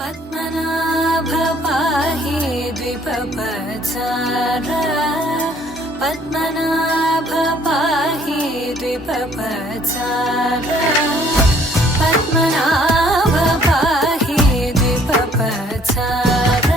पद्मनाभ पाहि द्विपपचार पद्मनाभ पाहि द्विपपचार पद्मनाभ पाहि द्विपपचार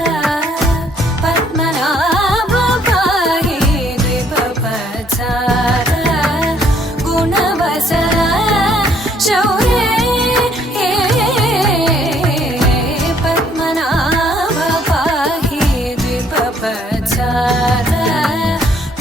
पद्मनाभ पाहि द्विपपचार गुणवसर शौर्ये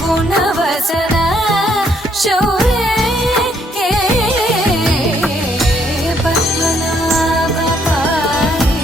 गुणवसर शौर्ये पद्मनाभ पाहि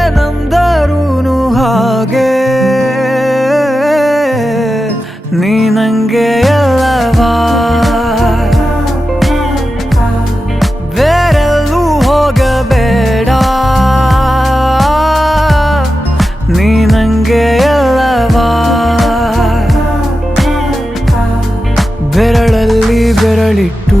ಬೆರಳಲ್ಲಿ ಬೆರಳಿಟ್ಟು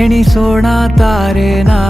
ಎಣಿಸೋಣ ತಾರೇನಾ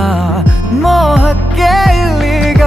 ಮೋಹಕ್ಕೆ ಇಲ್ಲಿಗ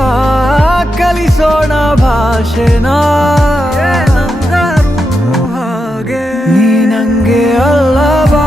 ಕಲಿಸೋಣ ಭಾಷೆನಾ ಹಾಗೆ ನೀ ನಂಗೆ ಅಲ್ಲವಾ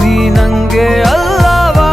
ನೀ ನಂಗೆ ಅಲ್ಲವಾ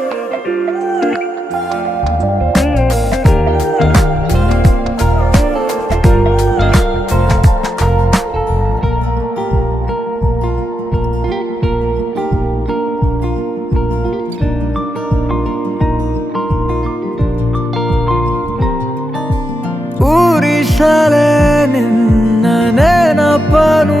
ಊರಿಸಲೇ ನಿನ್ನ ನೆನಪನು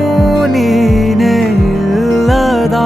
ನೀನೇ ಇಲ್ಲದ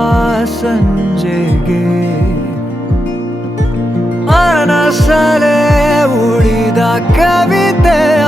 ಸಂಜೆಗೆ ಮನಸಲೇ ಉಳಿದ ಕವಿತೆಯ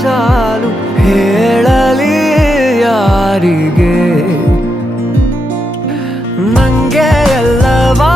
ಸಾಲು ಹೇಳಲಿ ಯಾರಿಗೆ ನಂಗೆ ಎಲ್ಲವಾ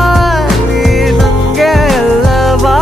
ನೀ ನಂಗೆ ಎಲ್ಲವಾ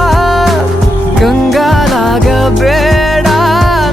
ಕಂಗಾಲಾಗಬೇಡ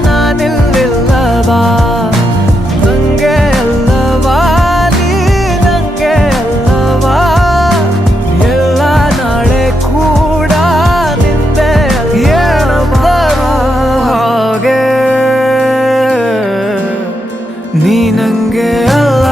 ನಾನಿಲ್ಲಿಲ್ಲವಾ ನಂಗೆ ಎಲ್ಲವಾ ನೀ ನಂಗೆ ಎಲ್ಲವಾ ಎಲ್ಲ ನಾಳೆ ಕೂಡ ನಿಂದೆ ಏನೊಬ್ಬರು ಹಾಗೆ ನೀ ನಂಗೆ ಅಲ್ಲ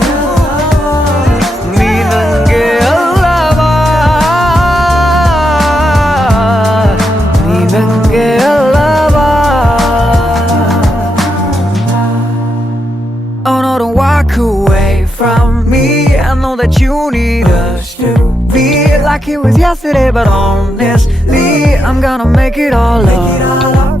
know that you need us to be like it was yesterday, but honestly, I'm gonna make it all up.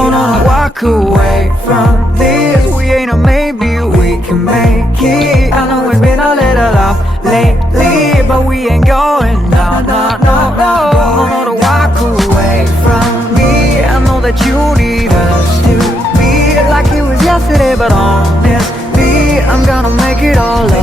Oh no, walk away from this. We ain't a maybe, we can make it. I know it's been a little off lately, but we ain't going down. No, to walk away from me. I know that you need us to be like it was yesterday, but honestly, I'm gonna make it all up.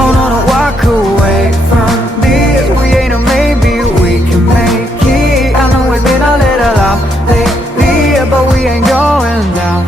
Oh no, to walk away from this. We ain't a maybe, we can make it. I know it's been a little off lately, but we ain't going down.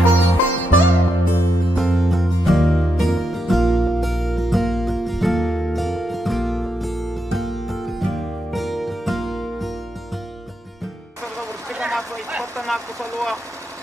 ವೃಶ್ಚಿಕ ಮಾಸ 24 ಸಲುವ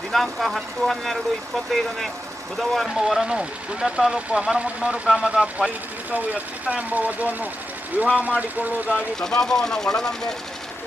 ದಿನಾಂಕ 10-12-25ನೇ ಬುಧವಾರವರನ್ನು ಸುಳ್ಯ ತಾಲೂಕು ಅಮರಮುಡ್ನೂರು ಗ್ರಾಮದ ಪೀಠವು ಯಕ್ಷಿತ ಎಂಬ ವಧುವನ್ನು ವಿವಾಹ ಮಾಡಿಕೊಳ್ಳುವುದಾಗಿ ಸಭಾಭವನ ಒಳಲಂಬೆ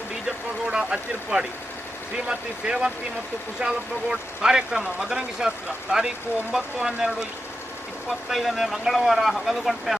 ಬೀಜಪ್ಪಗೌಡ ಅಚ್ಚಿರ್ಪಾಡಿ ಶ್ರೀಮತಿ ಸೇವಂತಿ ಮತ್ತು ಕುಶಾಲಪ್ಪಗೌಡ ಕಾರ್ಯಕ್ರಮ ಮದರಂಗಿ ಶಾಸ್ತ್ರ ತಾರೀಕು 9-12-25ನೇ ಮಂಗಳವಾರ ಹಗಲು ಗಂಟೆ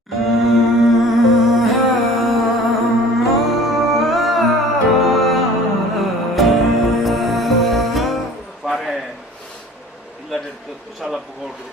ಕುಶಾಲಪ್ಪಗೌಡರು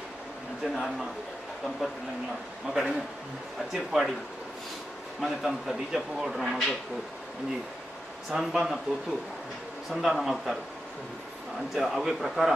ಅಂಚನೆ ಅನ್ನ ದಂಪತಿಗಳ ಮಗಳಿನ ಅಚ್ಚಿರ್ಪಾಡಿ ಮನೆ ತಂತ ಬೀಜಪ್ಪಗೌಡರ ಮಗಕ್ಕೆ ಒಂಜಿ ಸಂಬಂಧ ತೋತು ಸಂಧಾನ ಮಾಡ್ತಾರೆ ಅಂಚ ಅವೇ ಪ್ರಕಾರ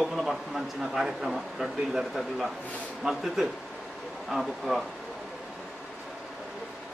ಓಪನ ಬರ್ತನ ಅಂಚಿನ ಕಾರ್ಯಕ್ರಮ ರಡ್ಡು ಇಲ್ಲದ ತಗಲ್ಲ ಮಲ್ತಿದ್ದು ಬುಕ್ಕ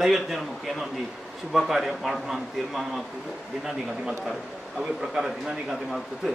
ದೈವಜ್ಞರ ಮುಖ ಏನೊಂದು ಶುಭ ಕಾರ್ಯ ಮಾಡೋಣ ಅಂತ ತೀರ್ಮಾನ ಮಾಡ್ತಿದ್ದು ದಿನ ನಿಗದಿ ಮಾಡ್ತಾರೆ ಅವೇ ಪ್ರಕಾರ ದಿನ ನಿಗದಿ ಮಾಡ್ತಿದ್ದು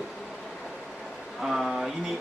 ಇನಿ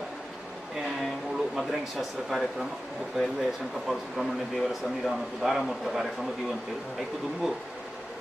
ಮೂಳು ಮದರಂಗಿ ಶಾಸ್ತ್ರ ಕಾರ್ಯಕ್ರಮ ಬುಕ್ಕ ಎಲ್ಲ ಶಂಕಪಾಲ ಸುಬ್ರಹ್ಮಣ್ಯ ದೇವರ ಸನ್ನಿಧಾನ ಮತ್ತು ದಾರಮೂರ್ತ ಕಾರ್ಯಕ್ರಮ ದೀವಂತೇಳಿ ಐಕು ದುಂಬು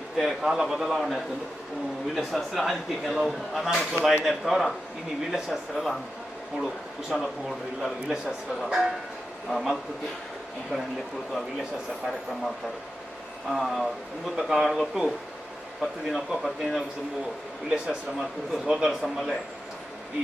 ಇತ್ತೆ ಕಾಲ ಬದಲಾವಣೆ ಆಗ್ತದೆ ವೀಳ್ಯಶಾಸ್ತ್ರ ಅದಕ್ಕೆ ಕೆಲವು ಅನಾನುಕೂಲ ಆಯ್ನೆ ಇರ್ತವ್ರ ಇನ್ನು ವೀಳ್ಯಶಾಸ್ತ್ರ ಎಲ್ಲ ಮೂಳು ಕುಶಾಲಪ್ಪಗೌಡರು ಇಲ್ಲ ವೀಳ್ಯಶಾಸ್ತ್ರ ಎಲ್ಲ ಮಲ್ತದ್ದು ಈ ಕಡೆ ಕುಳಿತು ಆ ವೀಳ್ಯಶಾಸ್ತ್ರ ಕಾರ್ಯಕ್ರಮ ಮಾಡ್ತಾರೆ ತುಂಬುತ್ತ ಕಾಲದೊಟ್ಟು 10 ದಿನಕ್ಕೋ 15 ದಿನಕ್ಕೂ ತುಂಬು ವೀಳ್ಯಶಾಸ್ತ್ರ ಮಾಡ್ತಿದ್ದು ಸೋದರ ಸಮ್ಮಲ್ಲೇ ಈ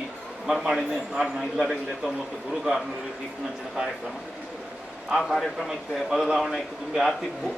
ಮರ್ಮಾಳಿನ ನಾಡಿನ ಇಲ್ಲರೆಲ್ಲ ಮತ್ತು ಗುರುಗಾರನ ದಿಕ್ಕಿನಂಚಿನ ಕಾರ್ಯಕ್ರಮ ಆ ಕಾರ್ಯಕ್ರಮ ಇತ್ತೆ ಬದಲಾವಣೆ ಇತ್ತು ತುಂಬಿ ಆತಿಪ್ಪು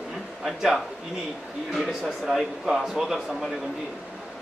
ಅಂಚ ಇನಿ ಈ ವೀಳ್ಯಶಾಸ್ತ್ರ ಆಯ್ಬುಕ್ಕ ಸೋದರ ಸಮ್ಮಲೆ ಬಂದು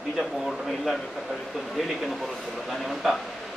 ಬೀಜಪ್ಪ ಹೊರಟನ ಇಲ್ಲರಿರ್ತಕ್ಕಂಥ ಹೇಳಿಕೆಯನ್ನು ಕೊಡುತ್ತಿಲ್ಲ ದಾನಿ ಉಂಟ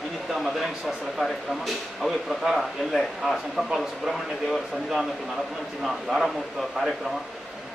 ಇನ್ನಿತ್ತ ಮದರಂಗಿ ಶಾಸ್ತ್ರ ಕಾರ್ಯಕ್ರಮ ಅವೇ ಪ್ರಕಾರ ಎಲ್ಲೇ ಆ ಶಂಕಪಾಲ ಸುಬ್ರಹ್ಮಣ್ಯ ದೇವರ ಸನ್ನಿಧಾನಕ್ಕೆ ನಲಪನಂಚಿನ ದಾರಮೂರ್ತ ಕಾರ್ಯಕ್ರಮ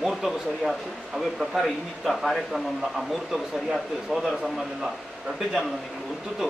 ಮುಹೂರ್ತಗೂ ಸರಿಯಾತು ಅವೇ ಪ್ರಕಾರ ಇನ್ನಿತ್ತ ಕಾರ್ಯಕ್ರಮವನ್ನು ಆ ಮುಹೂರ್ತಗೂ ಸರಿಯಾತು ಸೋದರ ಸಮ್ಮಲೆಲ್ಲ ರಡ್ಡು ಜನ ಉಂಟುತ್ತು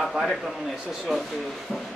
ಆ ಕಾರ್ಯಕ್ರಮವನ್ನು ಯಶಸ್ವಿ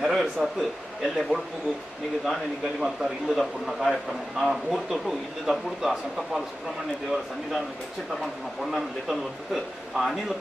ನೆರವೇರಿಸಾತು ಎಲ್ಲೇ ಬೊಳ್ಪುಗು ನೀವು ದಾನಿ ನಿಗಲಿ ಮಾಡ್ತಾರೆ ಇಲ್ಲದ ಪುಣ್ಣ ಕಾರ್ಯಕ್ರಮ ಆ ಮುಹೂರ್ತಟ್ಟು ಇಲ್ಲದ ಪುಡ್ತು ಆ ಶಂಕಪಾಲ ಸುಬ್ರಹ್ಮಣ್ಯ ದೇವರ ಸನ್ನಿಧಾನ ರಕ್ಷಿತ ಪಂಪಿನ ಪೊಣ್ಣನ್ನು ಲೆಕ್ಕನ್ನು ಹೊತ್ತು ಆ ಅನಿಲ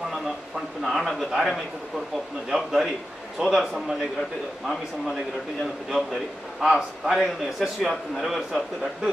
ಪಂಪಿನ ಆಣಗ ದಾರೆ ಮೈತದ ಕೊರಪನ ಜವಾಬ್ದಾರಿ ಸೋದರ ಸಮ್ಮಲೆಗೆ ರಡ್ಡು ಮಾಮಿ ಸಮ್ಮಲೆಗೆ ರಡ್ಡು ಜನಕ್ಕೆ ಜವಾಬ್ದಾರಿ ಆ ಕಾರ್ಯವನ್ನು ಯಶಸ್ವಿ ಆತು ನೆರವೇರಿಸಾತು ರಡ್ಡು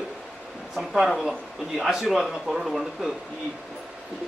ಸಂಸಾರಗಳ ಒಂದು ಆಶೀರ್ವಾದನ ಕೊರಡು ಬಂದಿತ್ತು ಈ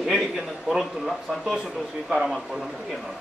ಹೇಳಿಕೆಯನ್ನು ಕೊರಂತುಲ್ಲ ಸಂತೋಷಟ್ಟು ಸ್ವೀಕಾರ ಮಾಡಿಕೊಳ್ಳೋಣ ಏನೋಣ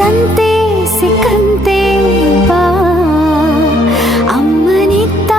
ಸಂತೆ ಸಿಕ್ಕಂತೆ ಬಾ ಅಮ್ಮನಿತ್ತ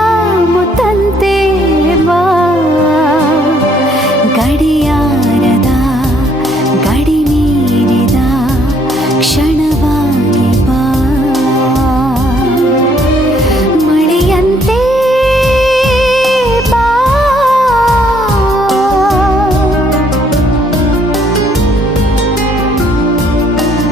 ಮುತ್ತಂತೆ ಬಾ ಗಡಿಯಾರದ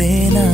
ಇರುವುದೇನಾ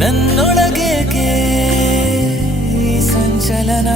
ನನ್ನೊಳಗೇಕೆ ಈ ಸಂಚಲನ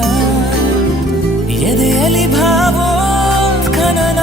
ಎದೆಯಲ್ಲಿ ಭಾವೋತ್ಖನನ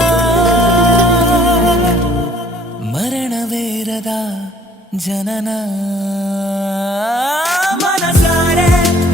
ಮರಣವೇರದ ಜನನ ಮನಸಾರೆ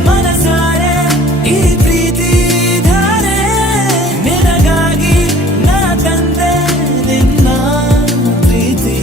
ಮನಸಾರೆ ಈ ಪ್ರೀತಿ ಧಾರೆ ನಿನಗಾಗಿ ನಾ ತಂದೆ ನಿನ್ನ ಪ್ರೀತಿ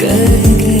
ಕೈಗೆ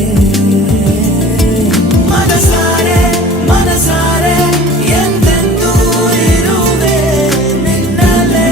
ಮನಸಾರೆ ಮನಸಾರೆ ಎಂದೆಂದೂ ಇರುವೆ ನಿನ್ನಲ್ಲೇ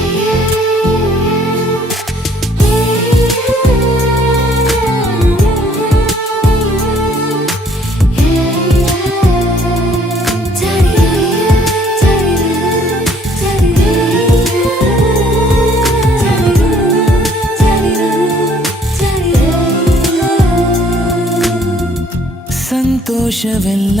ಸಂತೋಷವೆಲ್ಲ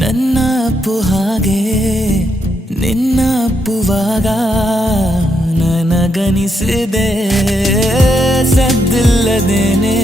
ನನ್ನ ಅಪ್ಪು ಹಾಗೆ ನಿನ್ನ ಅಪ್ಪುವಾಗ ನನಗನಿಸಿದೆ ಸದ್ದಿಲ್ಲದೇನೆ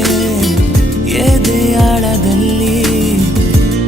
ಎದೆಯಾಳದಲ್ಲಿ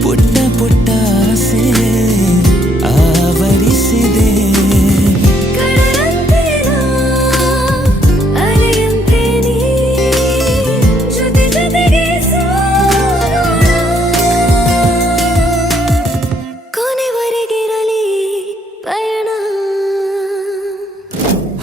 ಪುಟ್ಟ ಪುಟ್ಟ ಆಸೆ ಆವರಿಸಿದೆ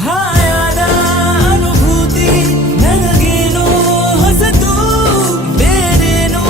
ಹಾಯಾದ ಅನುಭೂತಿ ನನಗೇನು ಹೊಸತು ಬೇರೇನು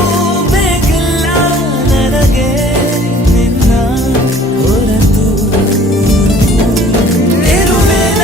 ಬೇಕಿಲ್ಲ ನನಗೆ ನಿನ್ನ ಹೊರತು ಇರುವೆನ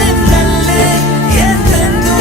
ನಿನ್ನಲ್ಲೇ ಎಂದೆಂದೂ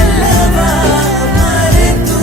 ಎಲ್ಲವ ಮರೆತು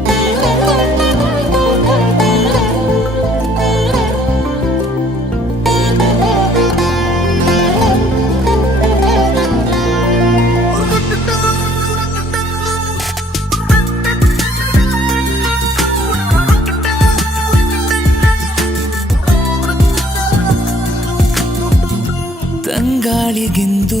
ತಂಗಾಳಿಗಿಂದು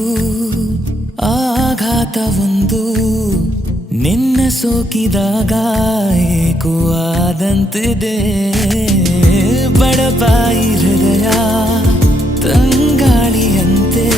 ಆಘಾತವೊಂದು ನಿನ್ನ ಸೋಕಿದಾಗ ಏಕೋ ಆದಂತಿದೆ ಬಡಪಾಯಿ ಹೃದಯ ತಂಗಾಳಿಯಂತೆ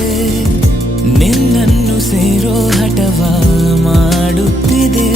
ನಿನ್ನನ್ನು ಸೇರೋ ಹಠವ ಮಾಡುತ್ತಿದೆ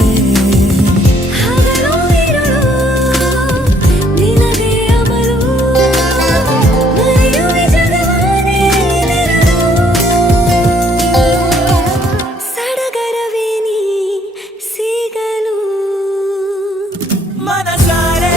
ಮನಸಾರೆ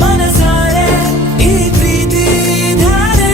ಮನಸಾರೆ ಈ ಪ್ರೀತಿ ಧಾರೆ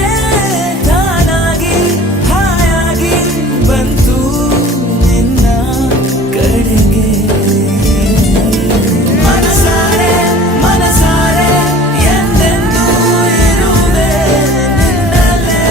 ತಾನಾಗಿ ಹಾಯಾಗಿ ಬಂತು ನಿನ್ನ ಕಡೆಗೆ ಮನಸಾರೆ ಮನಸಾರೆ ಎಂದೆಂದೂ ಇರುವೆ ನಿನ್ನಲ್ಲೇ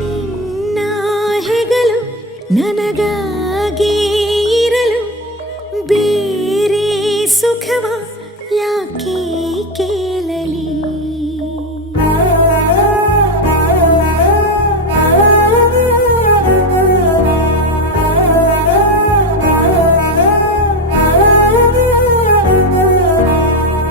ನಿನ್ನ ಹೆಗಲು ನನಗಾಗಿ ಇರಲು ಬೇರೆ ಸುಖವ ಯಾಕೆ ಕೇಳಲಿ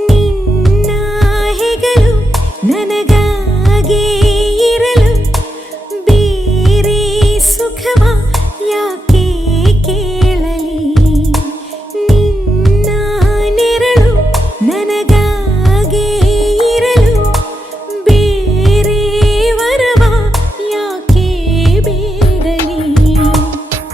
ನಿನ್ನ ಹೆಗಲು ನನಗಾಗಿ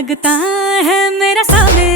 लगता है मेरा सामे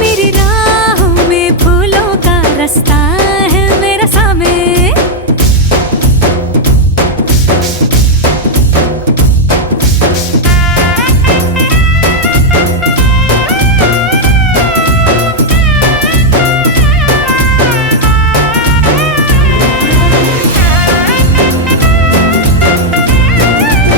मेरी राहों में फूलों का रास्ता है मेरा सामे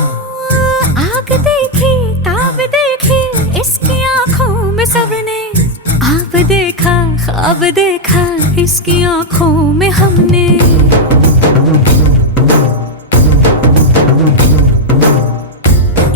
आग देखी ताब देखी इसकी आंखों में सबने आप देखा ख्वाब देखा इसकी आंखों में हमने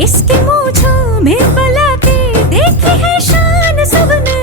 इसकी मूंछों में पलके देखी है शान सबने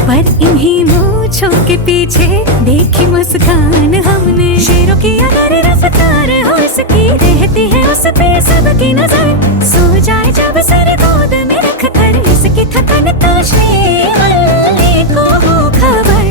पर इन्हीं मूंछों के पीछे देखी मुस्कान हमने शेरों की अगर रफ्तार हो इसकी रहती है उस पे सबकी नजर सो जाए जब सर गोद में रख कर इसकी थकन तो श्रीवल्ली को हो खबर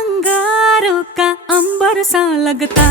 अंगारों का अंबर सा लगता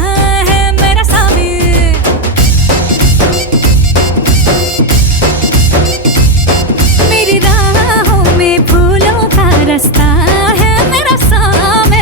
है मेरा सामी मेरी राहों में फूलों का रास्ता है मेरा सामे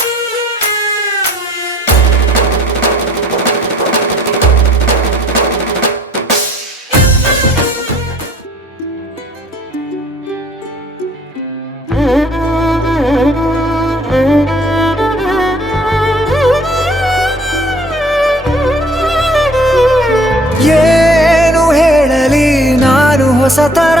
ಏನು ಹೇಳಲಿ ನಾನು ಹೊಸ ತರ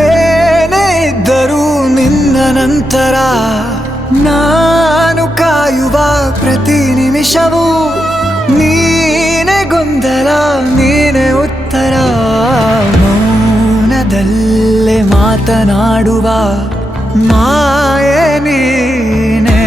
ಏನೇ ಇದ್ದರೂ ನಿನ್ನ ನಂತರ ನಾನು ಕಾಯುವ ಪ್ರತಿ ನಿಮಿಷವೂ ನೀನೆ ಗೊಂದಲ ನೀನೆ ಉತ್ತರ ಮೌನದಲ್ಲೇ ಮಾತನಾಡುವ ಮಾಯೆ ನೀನೆ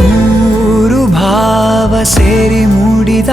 ಮೂರು ಭಾವ ಸೇರಿ ಮೂಡಿದ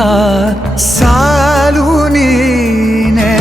ಸಾಲು ನೀನೆ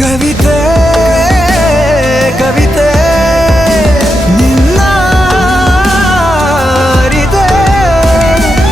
ಕವಿತೆ ಕವಿತೆ ನಿನ್ನ ಅರಿತೆ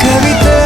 ಕವಿತೆ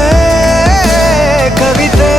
ಕವಿತೆ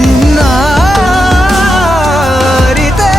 ನಿನ್ನ ಅರಿತೆ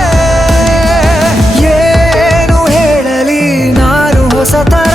ಏನು ಹೇಳಲಿ ನಾನು ಹೊಸ ತರ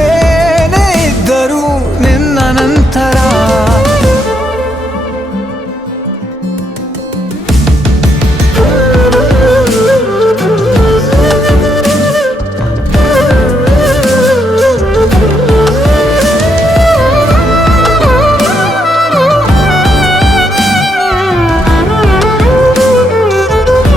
ಏನೇ ಇದ್ದರೂ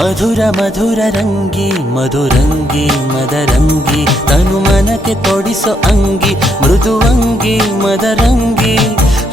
ಮಧುರ ಮಧುರ ರಂಗಿ ಮಧುರಂಗಿ ಮದರಂಗಿ ತನು ಮನಕ್ಕೆ ತೊಡಿಸೋ ಅಂಗಿ ಮೃದುವಂಗಿ ಮದರಂಗಿ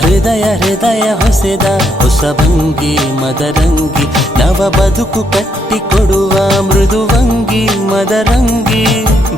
ಹೃದಯ ಹೃದಯ ಹೊಸೆದ ಹೊಸಭಂಗಿ ಮದರಂಗಿ ನವ ಬದುಕು ಕಟ್ಟಿಕೊಡುವ ಮೃದುವಂಗಿ ಮದರಂಗಿ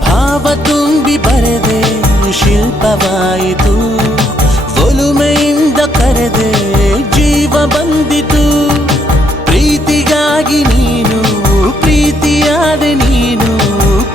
ಭಾವ ತುಂಬಿ ಬರೆದೆ ಶಿಲ್ಪವಾಯಿತು ಒಲುಮೆಯಿಂದ ಕರೆದೆ ಜೀವ ಬಂದಿತು ಪ್ರೀತಿಗಾಗಿ ನೀನು ಪ್ರೀತಿಯಾದೆ ನೀನು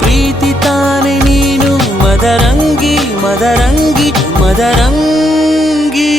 ಪ್ರೀತಿ ತಾನೆ ನೀನು ಮದರಂಗಿ ಮದರಂಗಿ ಮದರಂಗಿ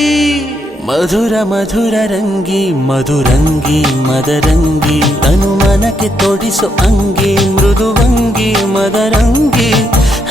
ಮಧುರ ಮಧುರ ರಂಗಿ ಮಧುರಂಗಿ ಮದರಂಗಿ ತನು ಮನಕ್ಕೆ ತೊಡಿಸೋ ಅಂಗಿ ಮೃದುವಂಗಿ ಮದರಂಗಿ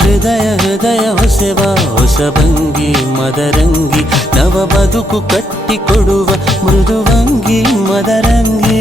ಹೃದಯ ಹೃದಯ ಹೊಸೆವ ಹೊಸಭಂಗಿ ಮದರಂಗಿ ನವ ಬದುಕು ಕಟ್ಟಿಕೊಡುವ ಮೃದುವಂಗಿ ಮದರಂಗಿ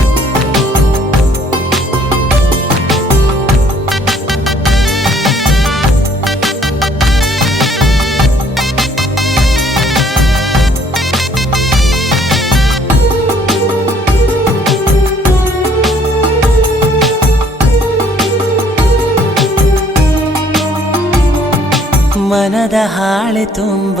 ಮನದ ಹಾಳೆ ತುಂಬ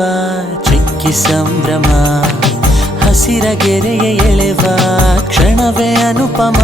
ಚಿಕ್ಕಿ ಸಂಭ್ರಮ ಹಸಿರ ಗೆರೆಯ ಎಳೆವ ಕ್ಷಣವೇ ಅನುಪಮ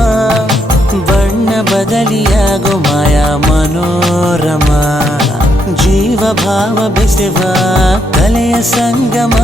ಬಣ್ಣ ಬದಲಿಯಾಗೋ ಮಾಯಾ ಮನೋರಮ ಜೀವ ಭಾವ ಬೆಸೆವ ಕಲೆಯ ಸಂಗಮ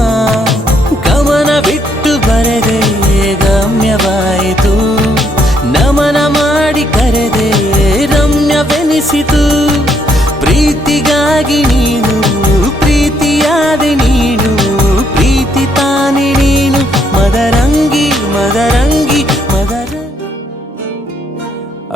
ಗಮನ ಬಿಟ್ಟು ಬರೆದೆ ಗಮ್ಯವಾಯಿತು ನಮನ ಮಾಡಿ ಕರೆದೆ ರಮ್ಯವೆನಿಸಿತು ಪ್ರೀತಿಗಾಗಿ ನೀನು ಪ್ರೀತಿಯಾದೆ ನೀನು ಪ್ರೀತಿ ತಾನೆ ನೀನು ಮದರಂಗಿ ಮದರಂಗಿ ಮದರಂಗಿ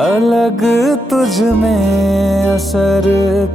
अलग तुझ में असर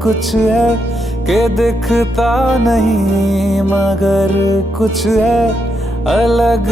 कुछ है कि दिखता नहीं मगर कुछ है अलग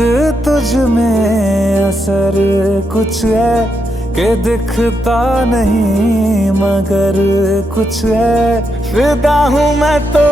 तुझ में असर कुछ है कि दिखता नहीं मगर कुछ है फिदा हूँ मैं तो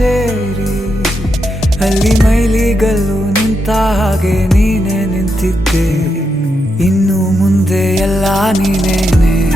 ಸೇರಿ ಅಲ್ಲಿ ಮೈಲಿಗಲ್ಲು ನಿಂತ ಹಾಗೆ ನೀನೆ ನಿಂತಿದ್ದೆ. ಇನ್ನು ಮುಂದೆ ಎಲ್ಲ ನೀನೇನೆ,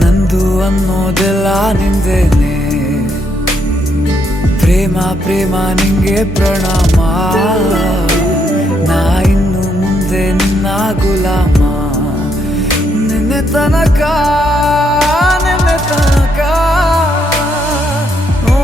ನಂದು ಅನ್ನೋದೆಲ್ಲ ನಿಂದೇನೆ. ಪ್ರೇಮ ಪ್ರೇಮ ನಿಂಗೆ ಪ್ರಣಾಮ, ನಾ ಇನ್ನು ಮುಂದೆ ನಿನ್ನ ಗುಲಾಮ. ನಿನ್ನೆ ತನಕ ನಿನ್ನೆ ತನಕ ಓ,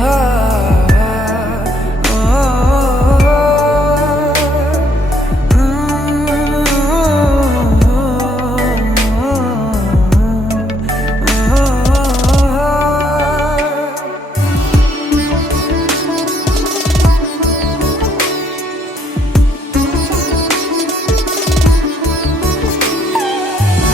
ಆ, ಆ,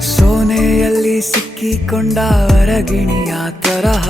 ಸೋನೆಯಲ್ಲಿ ಸಿಕ್ಕಿಕೊಂಡ ಹೊರಗಿಣಿಯ ತರಹ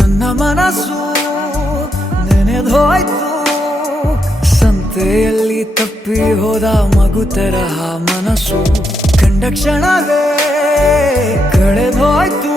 ನನ್ನ ಮನಸ್ಸು ನೆನೆದೋಯ್ತು. ಸಂತೆಯಲ್ಲಿ ತಪ್ಪಿ ಹೋದ ಮಗು ತರಹ ಮನಸ್ಸು ಕಂಡ ಕ್ಷಣವೇ ಕಳೆದೋಯ್ತು.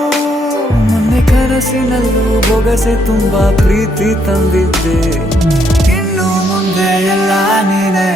ಮೊನ್ನೆ ಕನಸಿನಲ್ಲೂ ಬೊಗಸೆ ತುಂಬಾ ಪ್ರೀತಿ ತಂದಿದ್ದೆ. ಇನ್ನು ಮುಂದೆ ಎಲ್ಲ ನೀನೇ,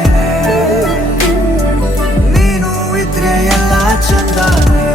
ನೀನು ಇದ್ರೆ ಎಲ್ಲ ಚಂದಾನೆ.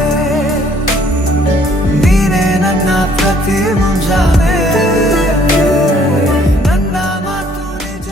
ನೀನೇ ನನ್ನ ಪ್ರತಿ ಮುಂಜಾನೆ, ನನ್ನ ಮಾತು ನಿಜ.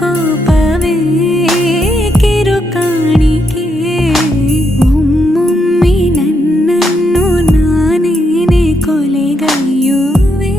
ಕೋಪವೇ ಕಿರುಕಾಣಿಕೆ ಒಮ್ಮೊಮ್ಮೆ ನನ್ನನ್ನು ನಾನೇನೆ ಕೊಲೆಗೈಯುವೆ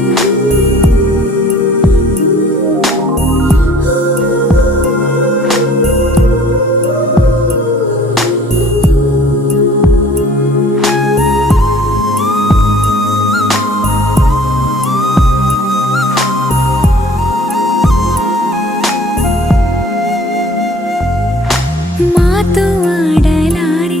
ಮಾತು ಆಡಲಾರೆ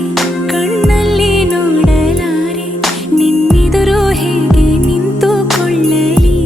ಕಣ್ಣಲ್ಲಿ ನೋಡಲಾರೆ ನಿನ್ನೆದುರು ಹೇಗೆ ನಿಂತುಕೊಳ್ಳಲಿ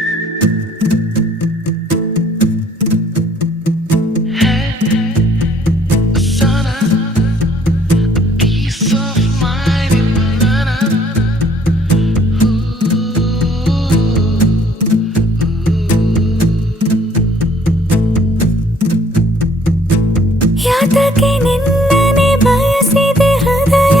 ಯಾತಕ್ಕೆ ನಿನ್ನನೆ ಬಯಸಿದೆ ಹೃದಯ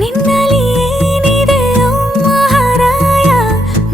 ನಿನ್ನಲ್ಲಿ ಏನಿದೆ ಮಹಾರಾಯ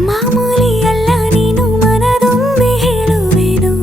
ಮಾಮೂಲಿಯಲ್ಲ ನೀನು ಮನದೊಮ್ಮೆ ಹೇಳುವೆನು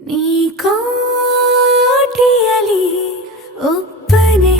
ನೀ ಕೋಟಿಯಲಿ ಒಬ್ಬನೇ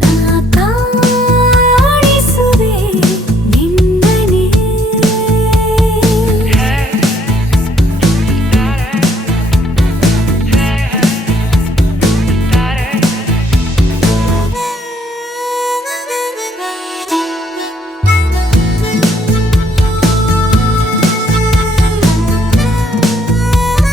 ನಾ ಕಾಣಿಸುವೆ ನಿನ್ನನೆ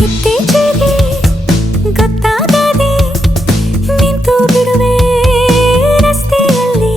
ಇತ್ತೀಚೆಗೆ ಗೊತ್ತಾಗದೆ ನಿಂತು ಬಿಡುವೆ ರಸ್ತೆಯಲ್ಲಿ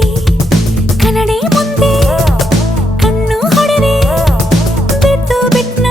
ಕನ್ನಡಿ ಮುಂದೆ ಕಣ್ಣು ಹೊಡೆದೆ ಬಿದ್ದು ಬಿಟ್ನ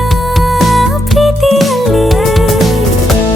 ಪ್ರೀತಿಯಲ್ಲಿ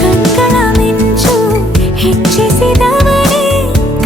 ಕಣ್ಗಳ ಮಿಂಚು ಹೆಚ್ಚಿಸಿದವನೇ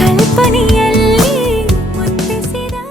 ಕಲ್ಪನೆಯಲ್ಲಿ ಮುತ್ತಿಸಿದವ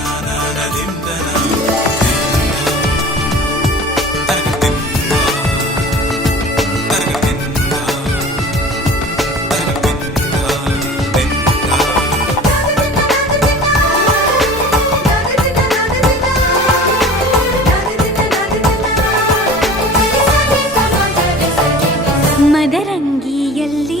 ಮದರಂಗಿಯಲ್ಲಿ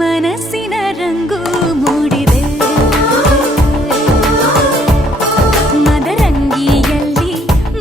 ಮನಸ್ಸಿನ ರಂಗು ಮೂಡಿದೆ ಮದರಂಗಿಯಲ್ಲಿ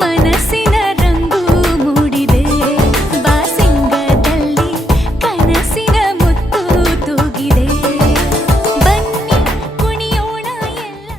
ಮನಸ್ಸಿನ ರಂಗು ಮೂಡಿದೆ ಬಾಸಿಂಗದಲ್ಲಿ ಕನಸಿನ ಮುತ್ತು ತೂಗಿದೆ ಬನ್ನಿ ಕುಣಿಯೋಣ ಎಲ್ಲ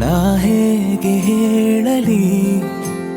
ನಾ ಹೇಗೆ ಹೇಳಲಿ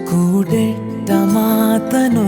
ಕೂಡೆಟ್ಟ ಮಾತನು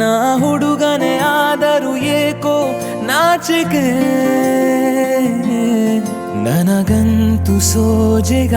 ನಾ ಹುಡುಗನೇ ಆದರೂ ಏಕೋ ನಾಚಿಕೆ ನನಗಂತೂ ಸೋಜೆಗ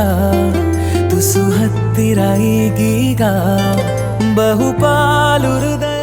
ತುಸು ಹತ್ತಿರ ಈಗೀಗ ಬಹುಪಾಲು ಹೃದಯ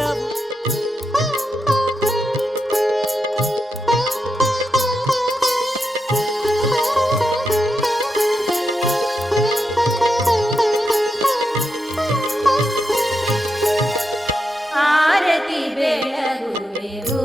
ಆರತಿ ಬೆಳಗುವೆವು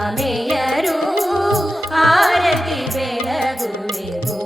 ಆಮೆಯರು ಆರತಿ ಬೆಳಗುವೆವು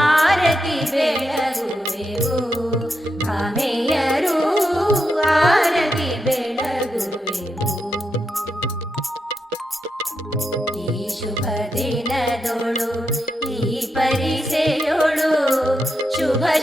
ಆರತಿ ಬೆಳಗುವೆವು ಆಮೆಯರು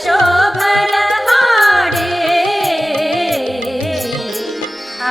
ಶೋಭನ ಹಾಡೇ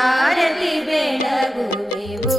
ಆರತಿ ಬೆಳಗುವೆವು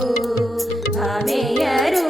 ಭಾಮೆಯರು.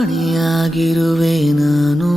ಕಾಣಿಯಾಗಿರುವೆ ನಾನು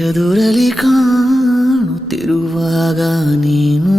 ಎದುರಲಿ ಕಾಣುತ್ತಿರುವಾಗ ನೀನು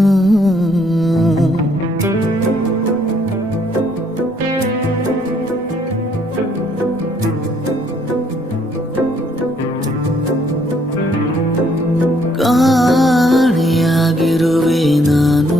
ಕಾಣಿಯಾಗಿರುವೆ ನಾನು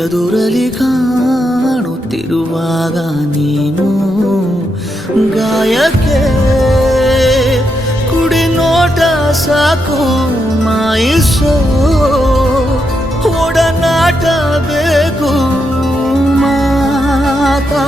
ಎದುರಲಿ ಕಾಣುತ್ತಿರುವಾಗ ನೀನು ಗಾಯಕ್ಕೆ ಕುಡಿ ನೋಟ ಸಾಕು ಮಾಯಿಸೋ ಒಡನಾಟ ಬೇಕು ಮಾತಾಡುವ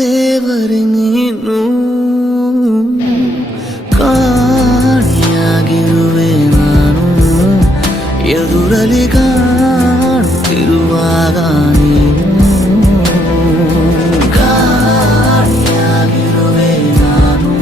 ದೇವರೇ ನೀನು ಕಾಣಿಯಾಗಿರುವೆ ನಾನು ಎದುರಲಿ ಕಾಣುತ್ತಿರುವಾಗ ನೀನು ಕಾಣಿಯಾಗಿರುವೆ ನಾನು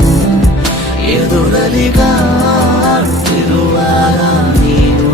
ಎದುರಲಿ ಕಾಣುತ್ತಿರುವಾಗ ನೀನು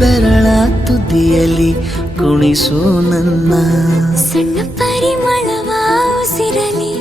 ಬೆರಳ ತುದಿಯಲ್ಲಿ ಕುಣಿಸು ನನ್ನ ಸಣ್ಣ ಪರಿಮಳವ ಉಸಿರಲಿ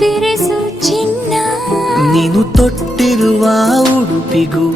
ಬೆರೆಸು ಚಿನ್ನ. ನೀನು ತೊಟ್ಟಿರುವ ಉಡುಪಿಗೂ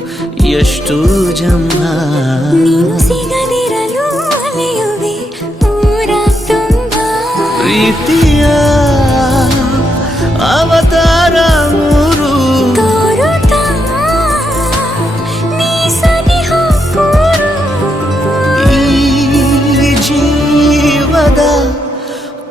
ಎಷ್ಟು ಜಂಭ. ನೀನು ಸಿಗದಿರಲು ಅಲೆಯುವೆ ಊರ ತುಂಬ. ಪ್ರೀತಿಯ ಅವತಾರ ಮೂರು ತೋರುತ್ತಾ ನೀ ಸನಿಹ ಕೂರು. ಈ ಜೀವದ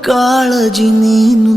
ಕಾಳಜಿ ನೀನು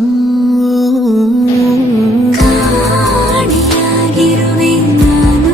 ಕಾಣಿಯಾಗಿರುವೆ ನಾನು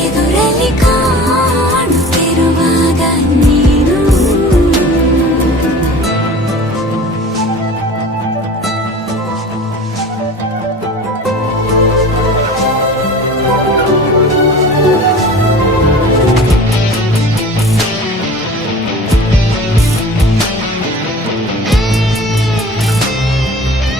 ಎದುರಲ್ಲಿ ಕಾಣುತ್ತಿರುವಾಗ ನೀನು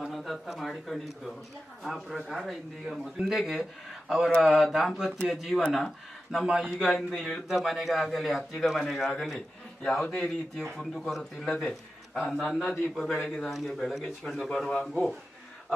ಮನದತ್ತ ಮಾಡಿಕೊಂಡಿದ್ದು ಆ ಪ್ರಕಾರ ಇಂದೀಗ ಮುಂದೆಗೆ ಅವರ ದಾಂಪತ್ಯ ಜೀವನ ನಮ್ಮ ಈಗ ಇಂದು ಇಳಿದ ಮನೆಗಾಗಲಿ ಹತ್ತಿದ ಮನೆಗಾಗಲಿ ಯಾವುದೇ ರೀತಿಯ ಕುಂದುಕೊರತಿಲ್ಲದೆ ನನ್ನ ದೀಪ ಬೆಳಗಿದಂಗೆ ಬೆಳಗಿಸ್ಕೊಂಡು ಬರುವಾಗೂ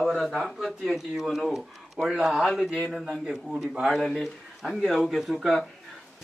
ಅವರ ದಾಂಪತ್ಯ ಜೀವನವು ಒಳ್ಳೆ ಹಾಲು ಜೇನು ನನಗೆ ಕೂಡಿ ಬಾಳಲಿ, ಹಂಗೆ ಅವಕ್ಕೆ ಸುಖ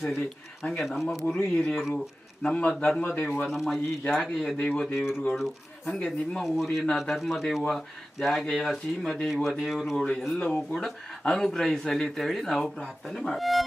ಸರಿ. ಹಂಗೆ ನಮ್ಮ ಗುರು ಹಿರಿಯರು, ನಮ್ಮ ಧರ್ಮದೇವ, ನಮ್ಮ ಈ ಜಾಗೆಯ ದೇವರುಗಳು, ಹಾಗೆ ನಿಮ್ಮ ಊರಿನ ಧರ್ಮದೇವ ಜಾಗೆಯ ಸೀಮದೇವ ದೇವರುಗಳು ಎಲ್ಲವೂ ಕೂಡ ಅನುಗ್ರಹಿಸಲಿ ಅಂತ ಹೇಳಿ ನಾವು ಪ್ರಾರ್ಥನೆ ಮಾಡ್ತೀವಿ.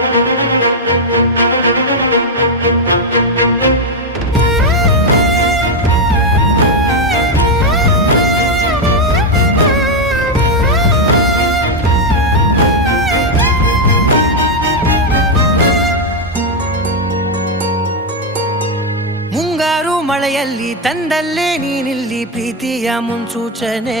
ಮಳೆಯಲ್ಲಿ ತಂದಲ್ಲೇ ನೀನಿಲ್ಲಿ ಪ್ರೀತಿಯ ಮುನ್ಸೂಚನೆ,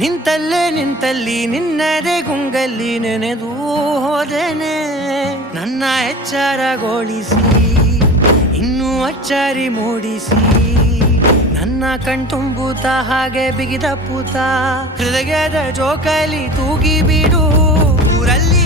ನಿಂತಲ್ಲಿ ನಿನ್ನದೇ ಗುಂಗಲ್ಲಿ ನೆನೆದು ಹೋದೆನೆ. ನನ್ನ ಎಚ್ಚರಗೊಳಿಸಿ ಇನ್ನೂ ಅಚ್ಚರಿ ಮೂಡಿಸಿ, ನನ್ನ ಕಣ್ತುಂಬುತ್ತ ಹಾಗೆ ಬಿಗಿದ ಪೂತ ಹೃದಯದ ಜೋಕಾಲಿ ತೂಗಿ ಬಿಡು. ಊರಲ್ಲಿ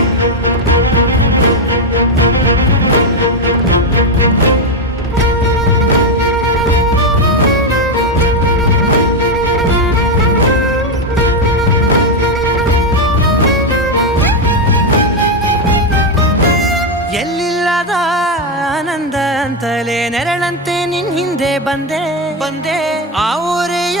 ಬಂದೆ ಬಂದೆ ಆ ಊರೆಯ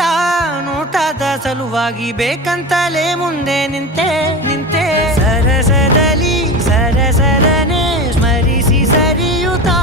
ನೋಟದ ಸಲುವಾಗಿ ಬೇಕಂತಲೇ ಮುಂದೆ ನಿಂತೆ ನಿಂತೆ ಸರಸದಲ್ಲಿ ಸರಸರನೆ ಸ್ಮರಿಸಿ ಸರಿಯುತ್ತಾ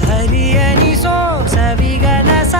ಸರಿಯನಿಸೋ ಸವಿಗನಸ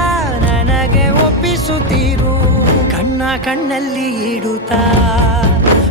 ನನಗೆ ಒಪ್ಪಿಸುತ್ತೀರು ಕಣ್ಣ ಕಣ್ಣಲ್ಲಿ ಇಡುತ್ತಾ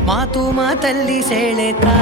ಮಾತು ಮಾತಲ್ಲಿ ಸೆಳೆತಾ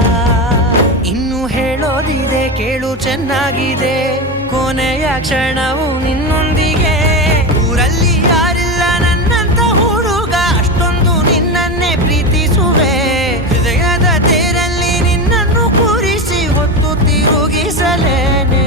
ಇನ್ನು ಹೇಳೋದಿದೆ ಕೇಳು ಚೆನ್ನಾಗಿದೆ ಕೊನೆಯ ಕ್ಷಣವು ನಿನ್ನೊಂದಿಗೆ ಊರಲ್ಲಿ ಯಾರಿಲ್ಲ ನನ್ನಂತ ಹುಡುಗ ಅಷ್ಟೊಂದು ನಿನ್ನನ್ನೇ ಪ್ರೀತಿಸುವೆ ಹೃದಯದ ತೇರಲ್ಲಿ ನಿನ್ನನ್ನು ಕೂರಿಸಿ ಹೊತ್ತು ತಿರುಗಿಸಲೇನೆ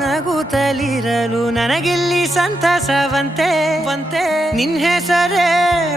ನಗುತ್ತಲಿರಲು ನನಗಿಲ್ಲಿ ಸಂತಸವಂತೆ ವಂತೆ ನಿನ್ ಹೆಸರೇ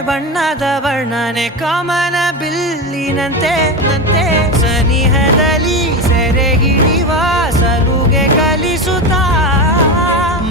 ಬಣ್ಣದ ವರ್ಣನೆ ಕಾಮನ ಬಿಲ್ಲಿನಂತೆ ನಂತೆ ಸನಿಹದಲ್ಲಿ ಸೆರೆ ಹಿಡಿವ ಸಲುಗೆ ಕಲಿಸುತ್ತಾ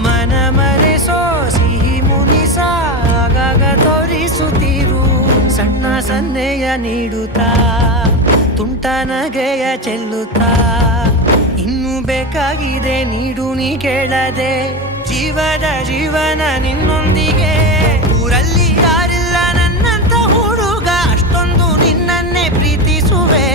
ಮನ ಮರೆಸೋ ಸಿಹಿ ಮುನಿಸ ಆಗಾಗ ತೋರಿಸುತ್ತಿರು ಸಣ್ಣ ಸನ್ನೆಯ ನೀಡುತ್ತಾ ತುಂಟ ನಗೆಯ ಚೆಲ್ಲುತ್ತಾ ಇನ್ನು ಬೇಕಾಗಿದೆ ನೀಡು ನೀ ಕೇಳದೆ ಜೀವದ ಜೀವನ ನಿನ್ನೊಂದಿಗೆ ಊರಲ್ಲಿ ಯಾರಿಲ್ಲ ನನ್ನಂತ ಹುಡುಗ ಅಷ್ಟೊಂದು ನಿನ್ನನ್ನೇ ಪ್ರೀತಿಸುವೆ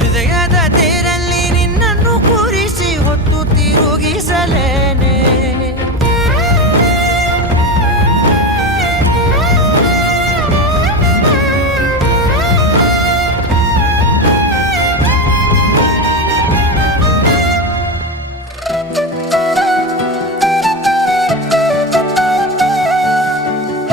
ಹೃದಯದ ತೇರಲ್ಲಿ ನಿನ್ನನ್ನು ಕೂರಿಸಿ ಹೊತ್ತು ತಿರುಗಿಸಲೇನೆ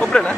ಒಬ್ಬರೇನಾ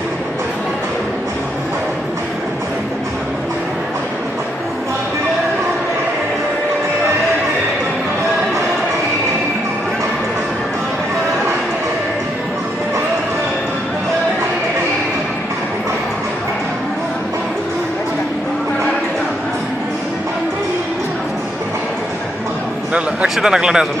अक्षता नकलने अजून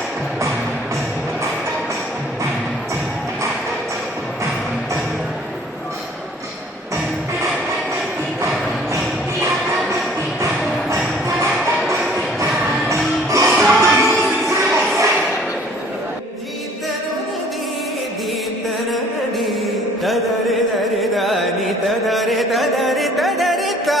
ನಿ ತದರೆ ತದರೆ ತದರೆ ತಾ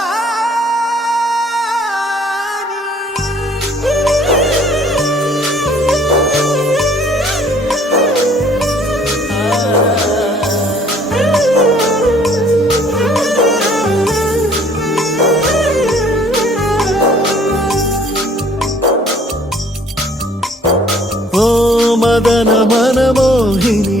ಮದನ ಮನಮೋಹಿನಿ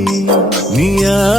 ನಿಯಾರಲೆ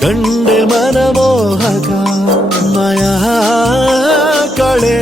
ಕಂಡೆ ಮನಮೋಹಕ ಮಾಯಾ ಕಳೆ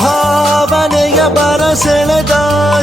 ಭಾವನೆಯ ಬರಸೆಳೆದ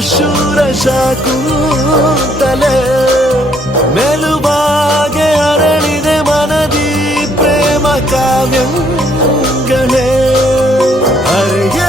ಶೂರಶ ಕೂತಲೆ ಮೆಲುಬಾಗೆ ಅರಳಿದೆ ಮನದಿ ಪ್ರೇಮ ಕಾವ್ಯಗಳೇ ಅರಿಯೇವೋ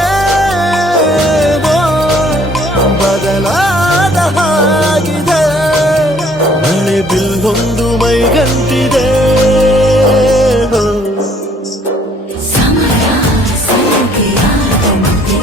ಬದಲಾದ ಹಾಗಿದೆ ಮಳೆ ಬಿಲ್ಲೊಂದು ಮೈಗಂಟಿದೆ ಸಮರ ಸಂಖ್ಯೆಯಾದಂತೆ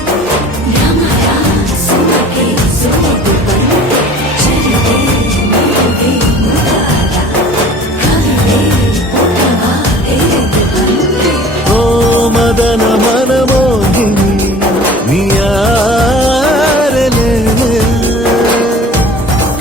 ಭ್ರಮರ ಸುಮಗೆ ಸುರಿದು ಬಂದೆ ಚರಿತೆ ನಿಮಗೆ ಮುದಾದ ಕವಿತೆ ಪುಟವ ಎರೆದು ಬಂದೆ ಓ ಮದನ ಮನಮೋಹಿನಿ ನಿಯಾರಲೆ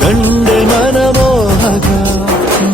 ಕಂಡೆ ಮನಮೋಹಕ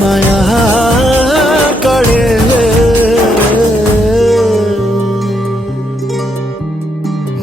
ಮಾಯಾ ಕಳೆ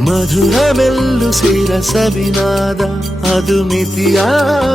ಮಧುರ ಮೆಲ್ಲು ಸೇರ ಸವಿನಾದ ಅದು ಮಿತಿಯ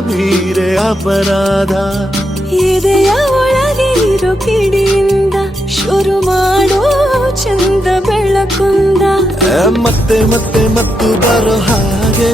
ಮೀರೆ ಅಪರಾಧ ಎದೆಯ ಒಳಗೆ ಇರೋ ಕಿಡಿಯಿಂದ ಶುರು ಮಾಡೋ ಚಂದ ಬೆಳಕುಂದ ಮತ್ತೆ ಮತ್ತೆ ಮತ್ತು ಬರೋ ಹಾಗೆ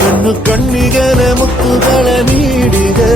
ಕಣ್ಣು ಕಣ್ಣಿಗೆ ಮುತ್ತುಗಳ ನೀಡಿದೆ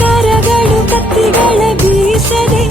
ಕರಗಳು ಕತ್ತಿಗಳ ಬೀಸದೆ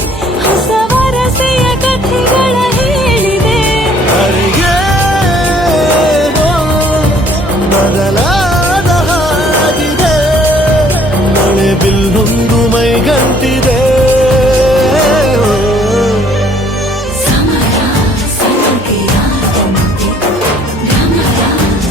ಹೊಸ ವರಸೆಯ ಕಥೆಗಳ ಹೇಳಿದೆ ಅರಿಯೇವೋ ಬದಲಾದ ಹಾಗಿದೆ ಮಳೆ ಬಿಲ್ಲೊಂದು ಮೈಗಂಟಿದೆ ಸಮರ ಸಂಖ್ಯೆಯಾದಂತೆ ಭ್ರಮರ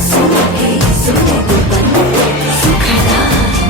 ಸುಮಗೆ ಸುರಿದು ಬಂದೆ ಸುಖದ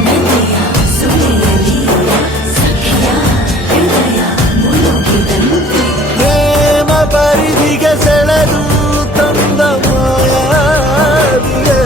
ನದಿಯ ಸುಳಿಯಲಿ ಸಖಿಯ ಹೃದಯ ಮುಳುಗಿದಂತೆ ಪ್ರೇಮ ಪರಿಧಿಗೆ ಸೆಳೆದು ತಂದ ಮಾಯಾವಿಗೆ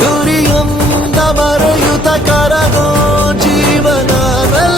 ಗುರಿಯೊಂದ ಮರೆಯುತ್ತ ಕರಗೋ ಜೀವನವಲ್ಲವೇ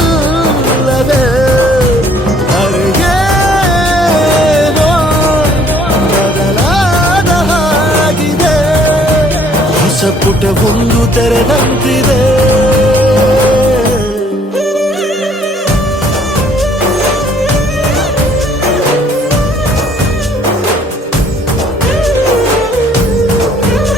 ಅರಿಯೇನೋ ಬದಲಾದ ಹಾಗಿದೆ ಹೊಸ ಪುಟವೊಂದು ತೆರೆದಂತಿದೆ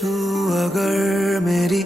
तू अगर मेरी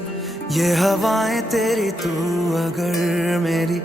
ये हवाएं तेरी तू अगर मेरी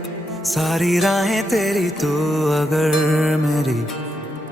सारी राहें तेरी तू अगर मेरी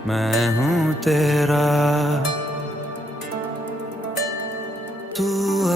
मैं हूँ तेरा तू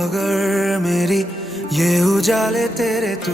अगर मेरी ये उजाले तेरे तू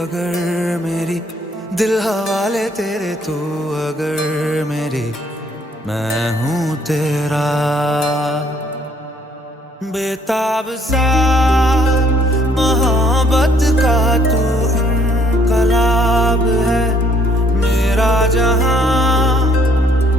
अगर मेरी दिल हवाले तेरे तू अगर मेरी मैं हूँ तेरा बेताब सा मोहब्बत का तू इनकलाब है मेरा जहां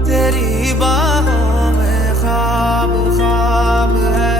तेरी बाहों में ख्वाब ख्वाब है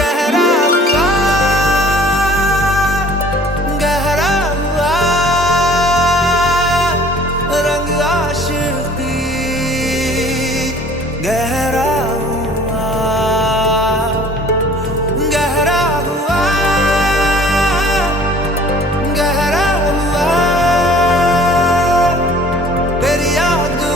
गहरा हुआ रंग आशिकी गहरा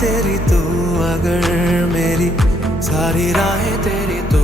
तेरी तू अगर मेरी सारी राहें तेरी तू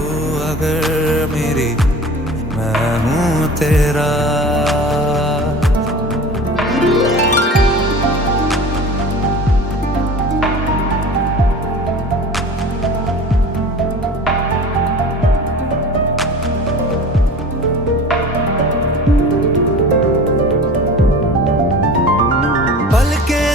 अगर मेरी मैं हूँ तेरा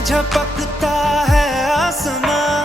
झपकता है आसमां,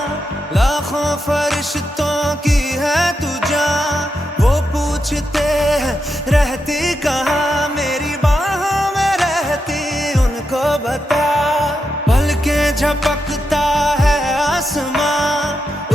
लाखों फरिश्तों की है तू जान। वो पूछते हैं रहती कहाँ, मेरी बाहों में रहती उनको बता। पलके झपकता है आसमां,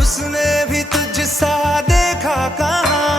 उसने भी तुझसा देखा कहाँ।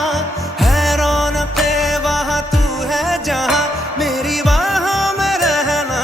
है रौनके वहाँ तू है जहाँ, मेरी बाहों में रहना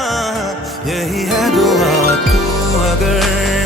यही है दुआ। तू अगर